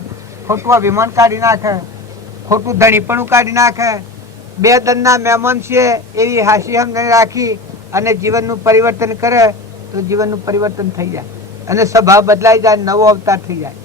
ખોટું અભિમાન કાઢી નાખે, ખોટું ધણીપણું કાઢી નાખે. બે દનના મહેમાન છે એવી હાસી સમજણ રાખી અને જીવનનું પરિવર્તન કરે તો જીવનનું પરિવર્તન થઈ જાય અને સ્વભાવ બદલાઈ જાય, નવો અવતાર થઈ જાય.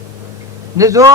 ને જો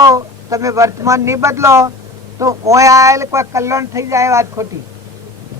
તમે વર્તમાન નહીં બદલો તો ઓય આવેલ કોઈ કલ્યાણ થઈ જાય વાત ખોટી.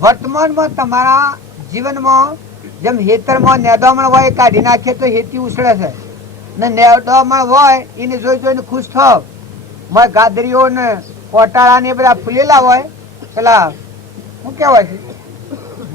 વર્તમાનમાં તમારા જીવનમાં જેમ હેતરમાં નેદામણ હોય કાઢી નાખીએ તો હેતી ઉછળે છે ને નેદામણ હોય એને જોઈ જોઈને ખુશ થાવ. મારે ગાદરીઓ ને કોટાળા ને બધા ફૂલેલા હોય, પેલા શું કહેવાય છે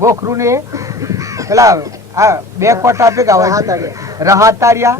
ગોખરું ને પેલા આ બે કોટા ભેગા હોય રહાતારિયા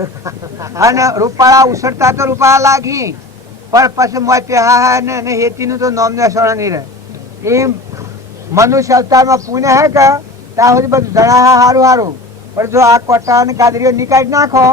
અને રૂપાળા ઉછળતા તો રૂપાળા લાગી પણ પછી મોય પેહા ને હેતી નું તો નામ ને સણ નહીં રહે. એમ મનુષ્ય અવતારમાં પુણ્ય હે કે ત્યાં સુધી બધું જણા સારું સારું, પણ જો આ કોટા અને ગાદરીઓ નીકાળી નાખો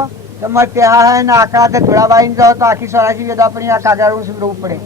તો મારે પેહા હે ને આકડા ધોળાવાઈ જાઓ તો આખી સોળાશી વેદ આપણી આ કાગળ સુધરવું પડે.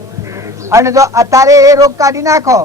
અને જો અત્યારે એ રોગ કાઢી નાખો,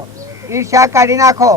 ઈર્ષ્યા કાઢી નાખો,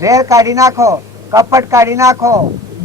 વેર કાઢી નાખો, કપટ કાઢી નાખો,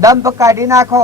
દંભ કાઢી નાખો,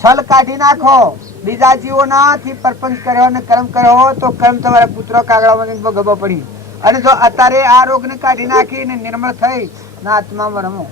છલ કાઢી નાખો, બીજા જીવોનાથી પરપંચ કર્યો અને કર્મ કર્યો તો કર્મ તમારા પુત્રો કાગડામાં ભોગવવો પડી. અને જો અત્યારે આ રોગને કાઢી નાખીને નિર્મળ થઈ ના આત્મામાં રમો.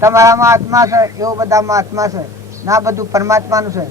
તમારામાં આત્મા છે એવો બધામાં આત્મા છે ના બધું પરમાત્માનું છે.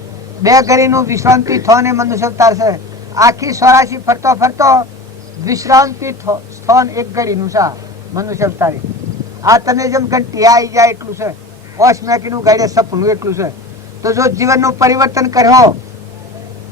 બે ઘડીનું વિશ્રાંતિ સ્થાન એ મનુષ્ય અવતાર છે. આખી સોરાશી ફરતો ફરતો વિશ્રાંતિ સ્થાન એક ઘડીનું છે મનુષ્ય અવતારી. આ તમે જેમ ઘંટી આવી જાય એટલું છે, ઓશ મેકીનું ગાડે સપનું એટલું છે. તો જો જીવનનું પરિવર્તન કર્યો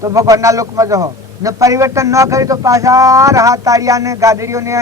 તો ભગવાનના લોકમાં જહો ને પરિવર્તન ન કર્યું તો પાછા રહા તાળિયા ને ગાદડીઓ ને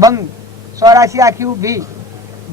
બંગ સોરાશી આખી ઊભી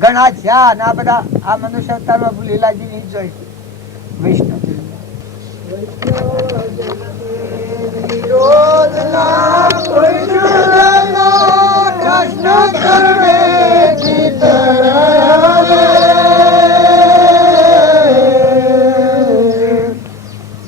ઘણા જ્યાં આ બધા આ મનુષ્ય અવતારમાં લીલાજી ની જોઈ વૈષ્ણવ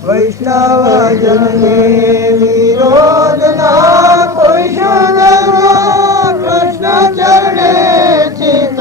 વૈષ્ણવજનને વિરોધ ના કોઈ શુદ્ધ કૃષ્ણ ચરણે ચિત્ત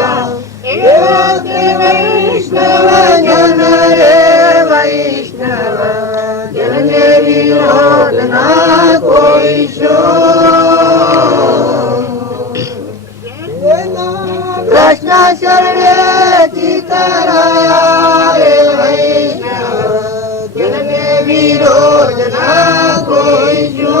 કૃષ્ણ શરણે ચિત્ત રહ્યા રે વૈષ્ણવ જનને વિરોધ ના કોઈ જો.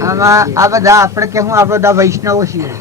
આમાં આ બધા આપણે કે હું આ બધા વૈષ્ણવો છીએ,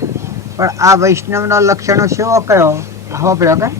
પણ આ વૈષ્ણવનો લક્ષણો કેવો કયો આવો પ્રગટ?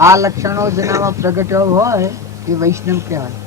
આ લક્ષણો જેનામાં પ્રગટ્યો હોય એ વૈષ્ણવ કહેવાય.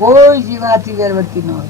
કોઈ જીવાથી વેરવર્તી ન હોય.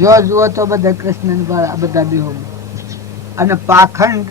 જો જુઓ તો બધા કૃષ્ણ આ બધા દેહો. અને પાખંડ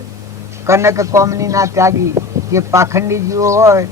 કનક કોમની ના ત્યાગી જે પાખંડી જીવો હોય,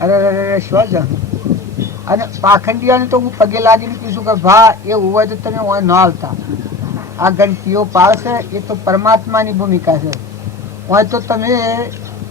અરે અરે શું જ. અને પાખંડીઓને તો હું પગે લાગીને કહીશું કે ભા એવું હોય તો તમે હોય ન આવતા. આ ગણતીઓ પાળશે એ તો પરમાત્માની ભૂમિકા છે. હોય તો તમે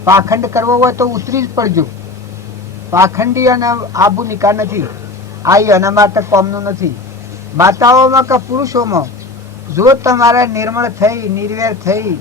પાખંડ કરવો હોય તો ઉતરી જ પડજો. પાખંડી અને આ ભૂમિકા નથી. આ એના માટે કોમનું નથી. માતાઓમાં કે પુરુષોમાં જો તમારે નિર્મળ થઈ નિર્વેર થઈ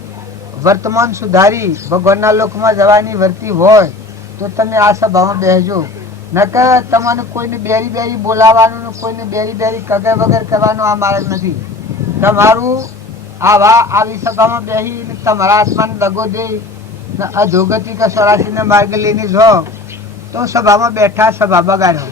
વર્તમાન સુધારી ભગવાનના લોકમાં જવાની વર્તી હોય તો તમે આ સભામાં બેસજો. નકર તમને કોઈને બેરી બેરી બોલાવવાનું, કોઈને બેરી બેરી કગર વગર કરવાનો આ માર્ગ નથી. તમારું આવી સભામાં બેસી તમારા આત્માને દગો દે અધોગતિ કે સ્વરાશીને માર્ગ લઈને જો તો સભામાં બેઠા સભા બગાડો.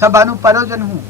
સભાનું પ્રયોજન હું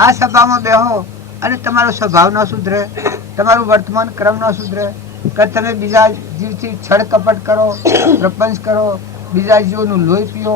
આ સભામાં બેહો અને તમારો સ્વભાવ ન સુધરે, તમારું વર્તમાન ક્રમ ન સુધરે, કે તમે બીજા જીવથી છળ કપટ કરો, પ્રપંચ કરો, બીજા જીવોનું લોહી પીઓ,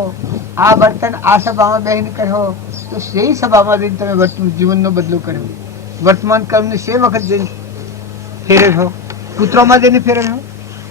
આ વર્તન આ સભામાં બેહીને કર્યો તો সেই સભામાં જઈને તમે જીવનનો બદલો કર્યો. વર્તમાન કર્મને સે વખત જઈને ફેરવ્યો. પુત્રોમાં જઈને ફેરવ્યો,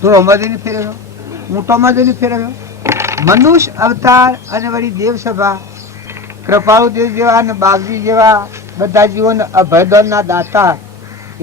ધોળોમાં જઈને ફેરવ્યો, ઊંટોમાં જઈને ફેરવ્યો. મનુષ્ય અવતાર અને વળી દેવસભા કૃપાળુ દેવ જેવા અને બાગજી જેવા બધા જીવોને અભયદાનના દાતા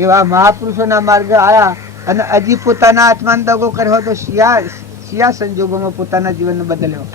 એવા મહાપુરુષોના માર્ગે આવ્યા અને હજી પોતાના આત્માને દગો કર્યો તો શિયા સંજોગોમાં પોતાના જીવનને બદલ્યો.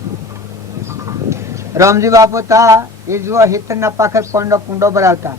રામજી બાપુ હતા એ જુઓ હેતરના પાખર કુંડો ભરાવતા,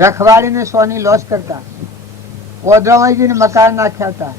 રખવાડીને સોની લોસ કરતા, ઓદરાવાજીને મકાન નાખ્યા હતા.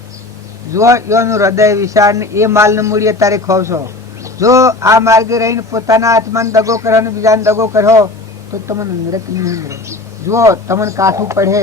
જો એનું હૃદય વિશાળ ને એ માલને મૂડીએ તારે ખોવશો. જો આ માર્ગે રહીને પોતાના આત્માને દગો કર્યો અને બીજાને દગો કર્યો તો તમને નરક નહીં મળે. જુઓ તમને કાઠું પડે,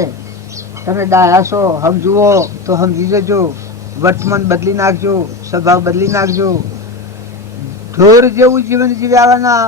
તમે ડાયા છો, હમ જુઓ તો સમજી જજો. વર્તમાન બદલી નાખજો, સ્વભાવ બદલી નાખજો. ઢોર જેવું જીવન જીવ્યાવાના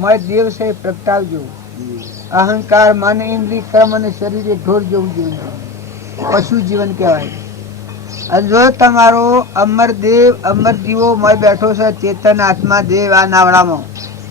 મય દેવ છે પ્રગટાવજો. અહંકાર મન ઇન્દ્રિય કર્મ અને શરીરે ઢોર જેવું જીવન, પશુ જીવન કહેવાય. અને જો તમારો અમર દેવ અમર દીવો મય બેઠો છે ચેતન આત્મા દેવ આ નાવડામાં,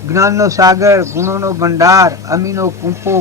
જ્ઞાનનો સાગર, ગુણોનો ભંડાર, અમીનો કૂંપો,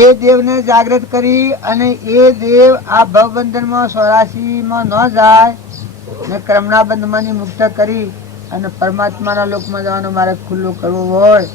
એ દેવને જાગૃત કરી અને એ દેવ આ ભવબંધનમાં સ્વરાશીમાં ન જાય ને કર્મના બંધમાંથી મુક્ત કરી અને પરમાત્માના લોકમાં જવાનો માર્ગ ખુલ્લો કરવો હોય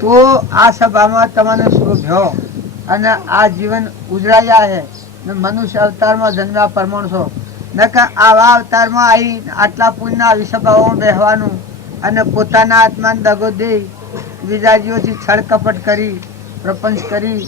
તો આ સભામાં તમને શોભ્યો અને આ જીવન ઉજળાયા છે. મનુષ્ય અવતારમાં જન્મ્યા પરમાણ છો, નકર આવા અવતારમાં આવી આટલા પુણ્યના આવી સભાઓમાં બેસવાનું અને પોતાના આત્માને દગો દે બીજા જીવોથી છળ કપટ કરી પ્રપંચ કરી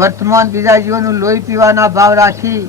વર્તમાન બીજા જીવોનું લોહી પીવાના ભાવ રાખી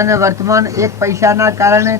અને વર્તમાન એક પૈસાના કારણે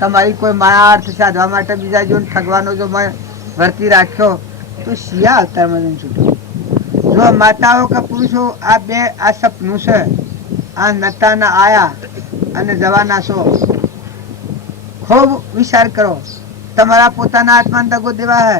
તમારી કોઈ માયા અર્થ સાધવા માટે બીજા જીવન ઠગવાનો જો મેં વર્તી રાખ્યો તો શિયા અવતારમાં છૂટ્યો. જો માતાઓ કે પુરુષો આ બે આ સપનું છે, આ નતાના આયા અને જવાના છો. ખૂબ વિચાર કરો. તમારા પોતાના આત્માને દગો દેવા હે.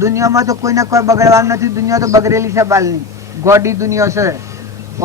દુનિયામાં તો કોઈને કોઈ બગડવાનું નથી. દુનિયા તો બગડેલી છે બાલની, ગોડી દુનિયા છે.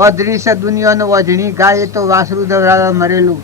ઓધરી છે દુનિયાનો ઓધણી ગાય એ તો વાસરું દવડાવે મરેલું.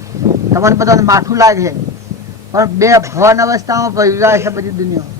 તમને બધાને માઠું લાગે પણ બે ભવન અવસ્થામાં ભરી જાય છે બધી દુનિયા.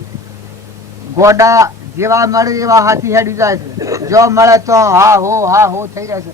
ગોડા જેવા મળે એવા હાથી હેડી જાય છે. જો મળે તો હા હો થઈ જાય છે.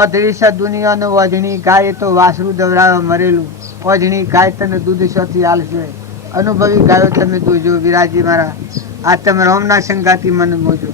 ઓધરી છે દુનિયાનો ઓધણી ગાય તો વાસરું દવડાવે મરેલું. ઓધણી ગાય તને દૂધ શોથી હાલશે. અનુભવી ગાયો તમે દોજો વિરાજી મારા. આ તમે રોમના સંગાતી મને મોજો.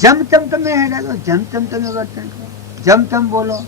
જમ તેમ તમે હેડા, જમ તેમ તમે વર્તન કરો, જમ તેમ બોલો.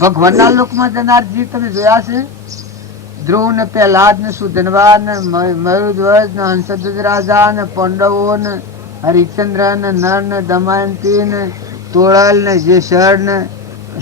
ભગવાનના લોકમાં જનારજી તમે જોયા છે? ધ્રુવ ને પ્રહલાદ ને સુધનવા ને મયુરધ્વજ ને હંસધ્વજ રાજા ને પાંડવો ને હરિશ્ચંદ્ર ને નર ને દમયંતી ને તોળલ ને જેસર ને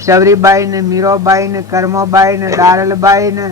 શબરીબાઈ ને મીરાબાઈ ને કર્મબાઈ ને દારલબાઈ ને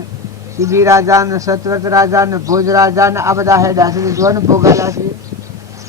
શિબી રાજા ને સતવ્રત રાજા ને ભોજ રાજા ને આ બધા હેડા છે. જોને ભોગેલા છે.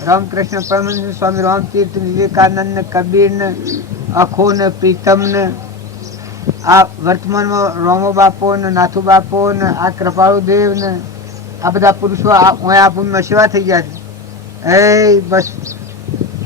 રામકૃષ્ણ પરમહંસ સ્વામી રામતીર્થ વિવેકાનંદ ને કબીર ને અખો ને પ્રીતમ ને આ વર્તમાનમાં રોમો બાપો ને નાથુ બાપો ને આ કૃપાળુ દેવ ને આ બધા પુરુષો આ ભૂમિમાં સેવા થઈ ગયા છે. એ બસ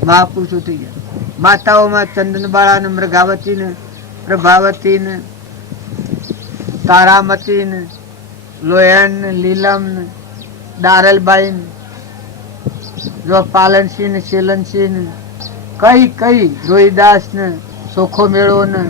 મહાપુરુષો થઈ ગયા. માતાઓમાં ચંદનબાળા ને મૃગાવતી ને પ્રભાવતી ને તારામતી ને લોયન ને લીલમ ને દારલબાઈ ને જો પાલનસિંહ ને શેલનસિંહ ને કઈ રોહિદાસ ને સોખો મેળો ને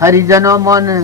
હરિજનોમાં ને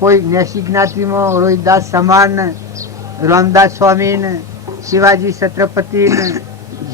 કોઈ નેસી જ્ઞાતિમાં રોહિદાસ સમાન ને રામદાસ સ્વામી ને શિવાજી છત્રપતિ ને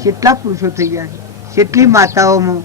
કેટલા પુરુષો થઈ ગયા છે, કેટલી માતાઓમાં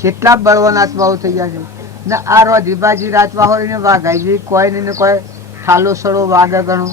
કેટલા બળવાન આત્માઓ થઈ ગયા છે ને આ રોધીબાજી રાતવા હોય ને વાઘાઈજી કોઈ ને કોઈ થાલો સડો વાગે ગણો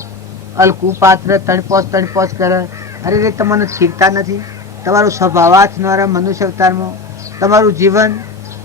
અલકું પાત્ર તણપોસ કરે. અરે રે તમને છીરતા નથી. તમારો સ્વભાવાત નરા મનુષ્ય અવતારમાં તમારું જીવન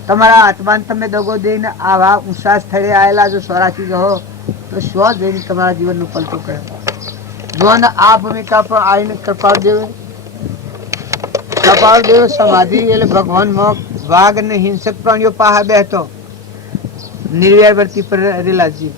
તમારા આત્માને તમે દગો દઈને આવા ઊંચા સ્થળે આવેલા જો સ્વરાશી રહો તો સ્વ જઈને તમારા જીવનનું પલટો કરે. જો ને આ ભૂમિકા પર આવીને કૃપાળદેવ સમાધિ એટલે ભગવાનમાં વાઘ અને હિંસક પ્રાણીઓ પાહા બેહતો નિર્વ્યવર્તી પર રેલાજી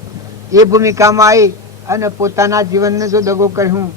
એ ભૂમિકામાં આવી અને પોતાના જીવનને જો દગો કર્યું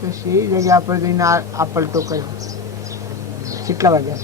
તો સી જગ્યા પર જઈને આ પલટો કર્યો. કેટલા વાગ્યા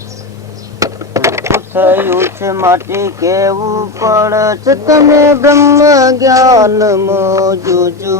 થયું છે માટી કેવું પડે તમે બ્રહ્મ જ્ઞાન જોજો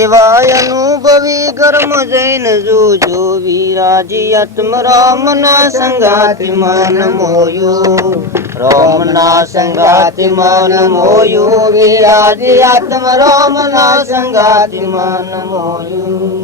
એવા અનુભવી કર્મ જૈન જોજો વિરાજી આત્મ રામ ના સંગાતિ મન મોયું રામ ના સંગાતિ મન મોયું વિરાજી આત્મ રામ ના સંગાતિ મન મોયું.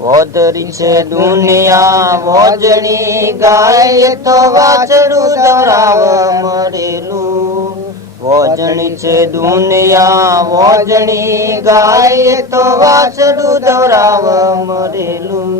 વોદરી છે દુનિયા વોજણી ગાય તો વાછડું દોરાવ મળેલું. વોજણી છે દુનિયા વોજણી ગાય તો વાછડું દોરાવ મળેલું.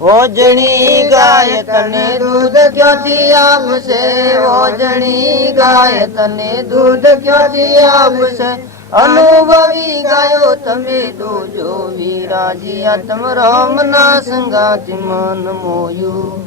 વોજણી ગાય તને દૂધ ક્યાંથી આપશે, વોજણી ગાય તને દૂધ ક્યાંથી આપશે. અનુભવી ગાયો તમે દોજો વિરાજી આત્મ રામ ના સંગાતિ મન મોયું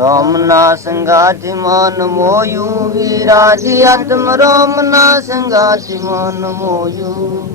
રામ ના સંગાતિ મન મોયું વિરાજી આત્મ રામ ના સંગાતિ મન મોયું.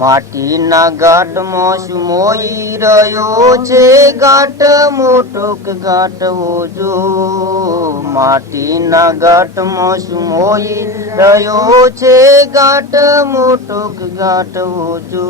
માટીના ઘાટમાં શું મોઈ રહ્યો છે ઘાટ મોટો કે ઘાટ ઓજો. માટીના ઘાટમાં શું મોઈ રહ્યો છે ઘાટ મોટો કે ઘાટ ઓજો.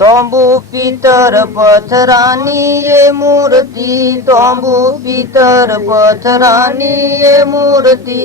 તોંબુ પિતર પથરાની એ મૂર્તિ, તોંબુ પિતર પથરાની એ મૂર્તિ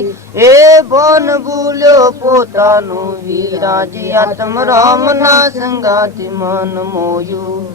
એ ભન ભૂલ્યો પોતાનું વિરાજી આત્મ રામ ના સંગાતિ મન મોયું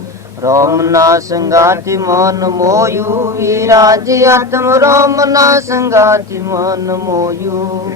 રામ ના સંગાતિ મન મોયું વિરાજી આત્મ રામ ના સંગાતિ મન મોયું.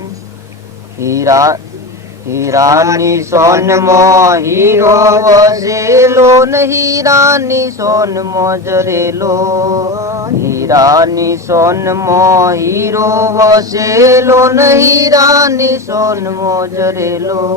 હીરાની સોનમાં હીરો વસેલો ને હીરાની સોનમાં જરેલો. હીરાની સોનમાં હીરો વસેલો ને હીરાની સોનમાં જરેલો.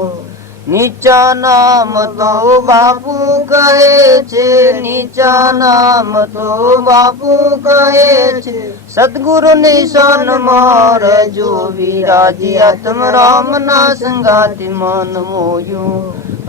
નીચા નામ તો બાપુ કહે છે, નીચા નામ તો બાપુ કહે છે. સદગુરુ નિશાન માર જો વિરાજી આત્મ રામ ના સંગાતિ મન મોયું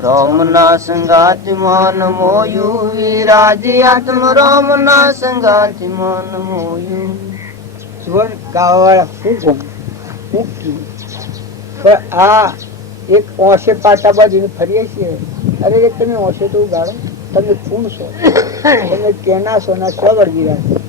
રામ ના સંગાતિ મન મોયું વિરાજી આત્મ રામ ના સંગાતિ મન મોયું. જીવન ગાવાવાળા હું પણ આ એક ઓશે પાટા બાજુ ફરીએ છીએ. અરે તમે ઓશે તો ઉગાડો, તમે ખૂણ છો, તમે કેના છો ના છો વળગી રહ્યા છો.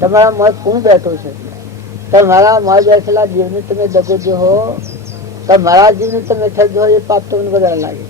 તમારા મત ખૂણ બેઠો છે. તમારા મત બેઠેલા જીવને તમે દગો જો હો, તમારા જીવને તમે ઠગો એ પાપ તમને વધારે લાગે.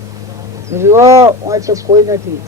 જુઓ હું તો કોઈ નથી.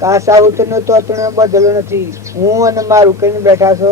કાસા ઉતરનો તો બદલો નથી. હું અને મારું કહીને બેઠા છો,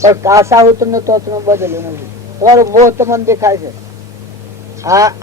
પણ કાસા ઉતરનો તો બદલો નથી. તમારો મોહ તમને દેખાય છે.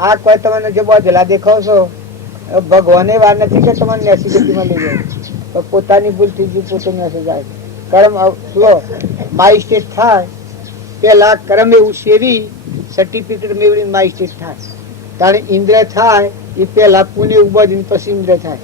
આ કોઈ તમને જે બદલા દેખાવ છો, ભગવાને વાર નથી કે તમને નેસી ગતિમાં લઈ જાય, પણ પોતાની ભૂલથી જ પોતે નેસે જાય. કર્મ જુઓ માઈ સ્ટેટ થાય પેલા કર્મ એવું સેવી સર્ટિફિકેટ મેળવીને માઈ સ્ટેટ થાય. કારણ ઇન્દ્ર થાય એ પેલા પુણ્ય ઉભરીને પછી ઇન્દ્ર થાય.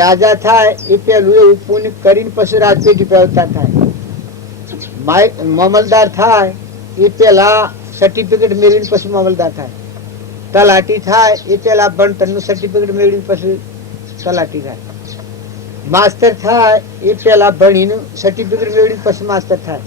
રાજા થાય એ પેલું એવું પુણ્ય કરીને પછી રાજપેટી અવતાર થાય. મામલદાર થાય એ પેલા સર્ટિફિકેટ મેળવીને પછી મામલદાર થાય. તલાટી થાય એ પેલા ભણતરનું સર્ટિફિકેટ મેળવીને પછી તલાટી થાય. માસ્તર થાય એ પેલા ભણીને સર્ટિફિકેટ મેળવીને પછી માસ્તર થાય.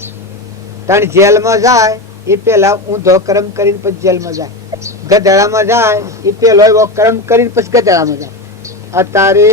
કારણ જેલમાં જાય એ પેલા ઊંધો કર્મ કરીને પછી જેલમાં જાય. ગધેડામાં જાય એ પેલો એવો કર્મ કરીને પછી ગધેડામાં જાય. અત્યારે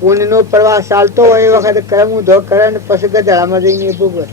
પુણ્યનો પ્રવાહ ચાલતો હોય એ વખતે કર્મ ઊંધો કરે ને પછી ગધેડામાં જઈને એ ભોગવે.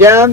જેમ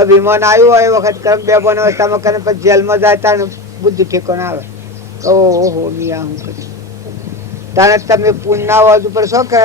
અભિમાન આવ્યું હોય એ વખત કર્મ બેભાન અવસ્થામાં કરે પછી જેલમાં જાય ત્યારે બુદ્ધિ ઠેકોને આવે. ઓહો મિયા હું કરી તારે તમે પુણ્યના વાદ ઉપર શું કહે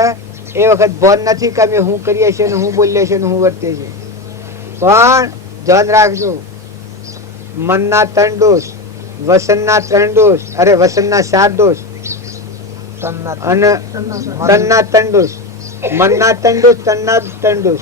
એ વખત ભાન નથી કે અમે શું કરીએ છીએ ને હું બોલીએ છીએ ને હું વર્તીએ છીએ. પણ ધ્યાન રાખજો, મનના 3 દોષ, વસનના 3 દોષ, અરે વસનના 4 દોષ અને તનના 3 દોષ. મનના 3 દોષ, તનના 3 દોષ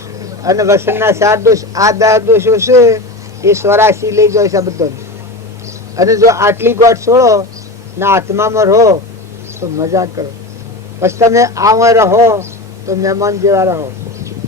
અને વસનના 4 દોષ. આ 10 દોષો છે એ સ્વરાશી લઈ જાય છે બધો. અને જો આટલી ગોઠ છોડો ને આત્મામાં રહો તો મજા કરો. પછી તમે આમાં રહો તો મહેમાન જેવા રહો.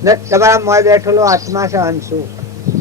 ને તમારા મોય બેઠેલો આત્મા છે, અંશુ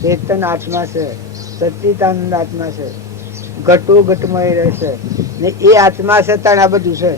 ચેતન આત્મા છે, સચ્ચિદાનંદ આત્મા છે, ઘટો ઘટમય રહેશે ને એ આત્મા છે. તાણ આ બધું છે.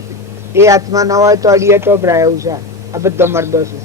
એ આત્મા ન હોય તો અડીએ તો ભરાય એવું છે. આ બધો મર્દો છે.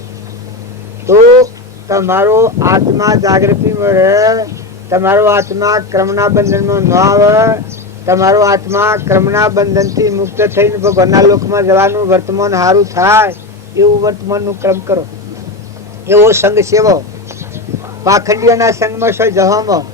તો તમારો આત્મા જાગૃતિમાં રહે, તમારો આત્મા ક્રમના બંધનમાં ન આવે, તમારો આત્મા ક્રમના બંધનથી મુક્ત થઈને ભગવાનના લોકમાં જવાનું વર્તમાન સારું થાય એવું વર્તમાનનું ક્રમ કરો. એવો સંગ સેવો. પાખંડીઓના સંગમાં સોય જવામાં,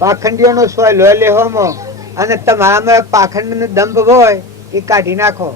પાખંડીઓનો સોય લોહી લેવામાં અને તમારામાં પાખંડનો દંભ હોય એ કાઢી નાખો.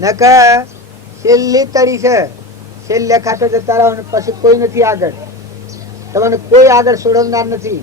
ન કે છેલ્લી તળી છે, છેલ્લે ખાતે જતા રહો ને પછી કોઈ નથી આગળ. તમને કોઈ આગળ છોડવનાર નથી.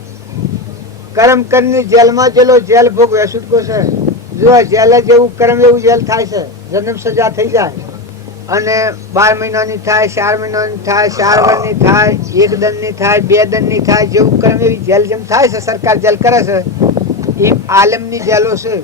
કર્મ કરીને જેલમાં જેલો જેલ ભોગવે છૂટકો છે. જો જેલ જેવું કર્મ એવું જેલ થાય છે. જન્મ સજા થઈ જાય અને 12 મહિનાની થાય, 4 મહિનાની થાય, 4 વર્ષની થાય, 1 દંડની થાય, 2 દંડની થાય. જેવું કર્મ એવી જેલ જેમ થાય છે, સરકાર જેલ કરે છે એમ આલમની જેલો છે.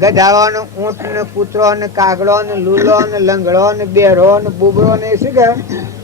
ગધાડો, ઊંટ ને કૂતરો ને કાગડો ને લૂલો ને લંગડો ને બેરો ને બુબરો ને એ છે કે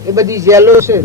એ બધી જેલો છે.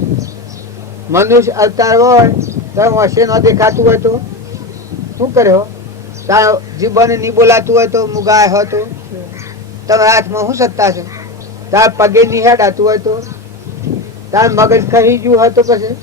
મનુષ્ય અવતાર હોય તો વસે ન દેખાતું હોય તો શું કર્યો? તાર જીભને નહીં બોલાતું હોય તો મુગાય હોય તો તમારા હાથમાં શું સત્તા છે? તાર પગે નિહાડાતું હોય તો, તાર મગજ કહી ગયું હોય તો પછી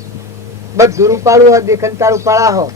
બધું રૂપાળું હોય દેખન તારું પાળા હો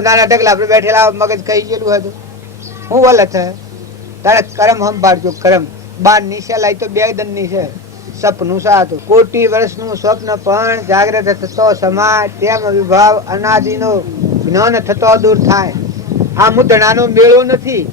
નાના ઢગલા આપણે બેઠેલા મગજ કહી ગયેલું હોય તો હું વલત હે. તારે કરમ સંભાળજો. કરમ 12 ની સલાઈ તો 2 દંડની છે. સપનું સાતું 1 કોટી વર્ષનું સ્વપ્ન પણ જાગ્રત થતો સમાય તેમ વિભાવ અનાદિનો જ્ઞાન થતો દૂર થાય. આ મુદ્દણાનો મેળો નથી.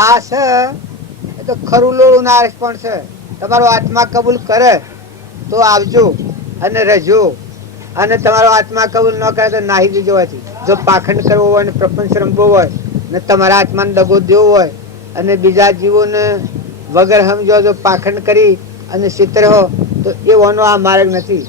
આ છે એ તો ખરું લોળું નારસ પણ છે. તમારો આત્મા કબૂલ કરે તો આવજો અને રહેજો, અને તમારો આત્મા કબૂલ ન કરે તો નાહી જજો. જો પાખંડ કરવો હોય ને પ્રપંચ રમવો હોય ને તમારા આત્માને દગો દેવો હોય અને બીજા જીવોને વગર સમજો જો પાખંડ કરી અને ચિત્ર હો તો એવાનો આ માર્ગ નથી.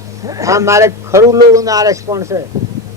આ માર્ગ ખરું લોળું આરસ પણ છે.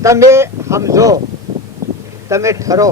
તમે સમજો, તમે ઠરો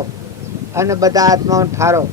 અને બધા આત્માઓ ઠારો.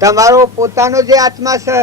તમારો પોતાનો જે આત્મા છે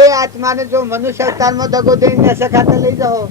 એ આત્માને જો મનુષ્ય અવતારમાં દગો દઈને નશા ખાતે લઈ જાઓ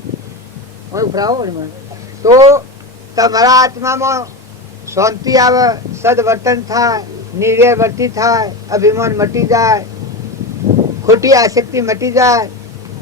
તો તમારા આત્મામાં શાંતિ આવે, સદવર્તન થાય, નિર્ણય વર્તી થાય, અભિમાન મટી જાય, ખોટી આસક્તિ મટી જાય.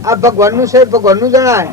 આ ભગવાનનું છે, ભગવાનનું જણાય.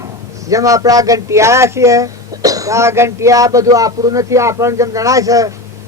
જેમ આપણે આ ઘંટિયા છીએ, આ ઘંટિયા બધું આપણું નથી, આપણને જેમ જણાય છે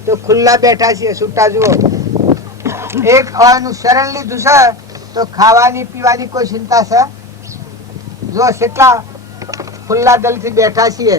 તો ખુલ્લા બેઠા છીએ, છૂટા જુઓ. એક ખાવાનું શરણ લીધું છે તો ખાવાની પીવાની કોઈ ચિંતા છે? જો કેટલા ખુલ્લા દલથી બેઠા છીએ,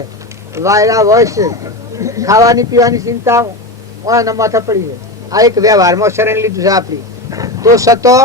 વાયરા હોય છે, ખાવાની પીવાની ચિંતા માથા પડી છે. આ એક વ્યવહારમાં શરણ લીધું છે આપણી. તો સતો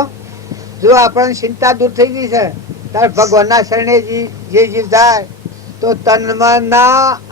જો આપણને ચિંતા દૂર થઈ ગઈ છે ત્યારે ભગવાનના શરણે જે જીવ જાય તો તનમાં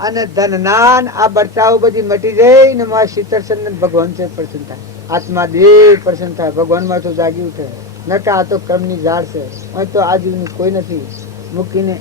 અને ધનના આ બર્તાઓ બધી મટી જાય ને મારા શીતળચંદન ભગવાન છે પ્રસન્ન થાય. આત્મા દેહ પ્રસન્ન થાય, ભગવાનમાં તો જાગી ઉઠે. નકા આ તો ક્રમની ઝાડ છે. અહીં તો આ જીવનું કોઈ નથી. મૂકીને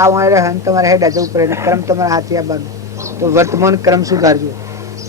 આ વાય તમારે હેડા જવું પડે. ક્રમ તમારા હાથી આવવાનું તો વર્તમાન ક્રમ સુધારજો,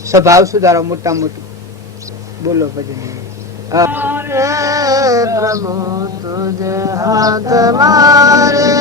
સ્વભાવ સુધારો મોટા મોટું. બોલો ભજન. પ્રભુ તુજ હાથ મારે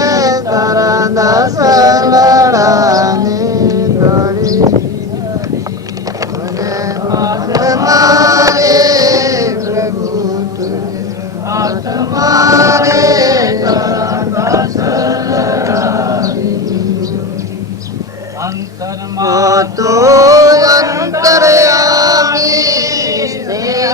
તારા દાસ લડાની દોરી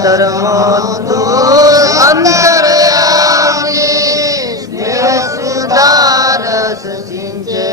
અંતરમાં તો અંતર્યામી સ્નેહ સુધારસ સિંચે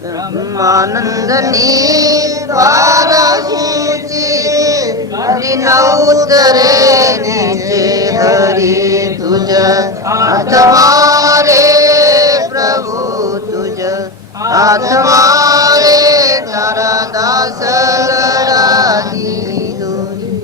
બ્રહ્માનંદની દ્વારા સૂચી હરિનૌતરે નીચે હરી તુજ આત્મારે પ્રભુ તુજ આત્મારે તારા દાસ લડાની દોરી.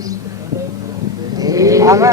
અમે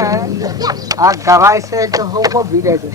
આ ગવાય છે તો હું ભીડે છે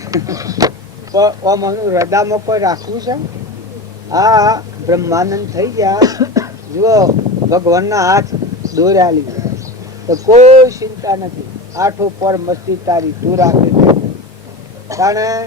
પણ મને હૃદયમાં કોઈ રાખવું છે. આ બ્રહ્માનંદ થઈ ગયા જુઓ ભગવાનના હાથ દોર્યાલી તો કોઈ ચિંતા નથી. આઠો પર મસ્તી તારી તું રાખે કારણ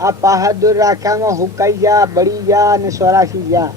આ બહાદુર રાખ્યામાં હુકાઈ જા બળી જા અને સ્વરાશી જા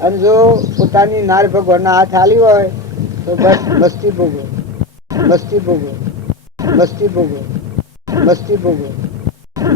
અને જો પોતાની નાર ભગવાનના હાથ હાલી હોય તો બસ મસ્તી ભોગવો મસ્તી ભોગવો મસ્તી ભોગવો મસ્તી ભોગવો.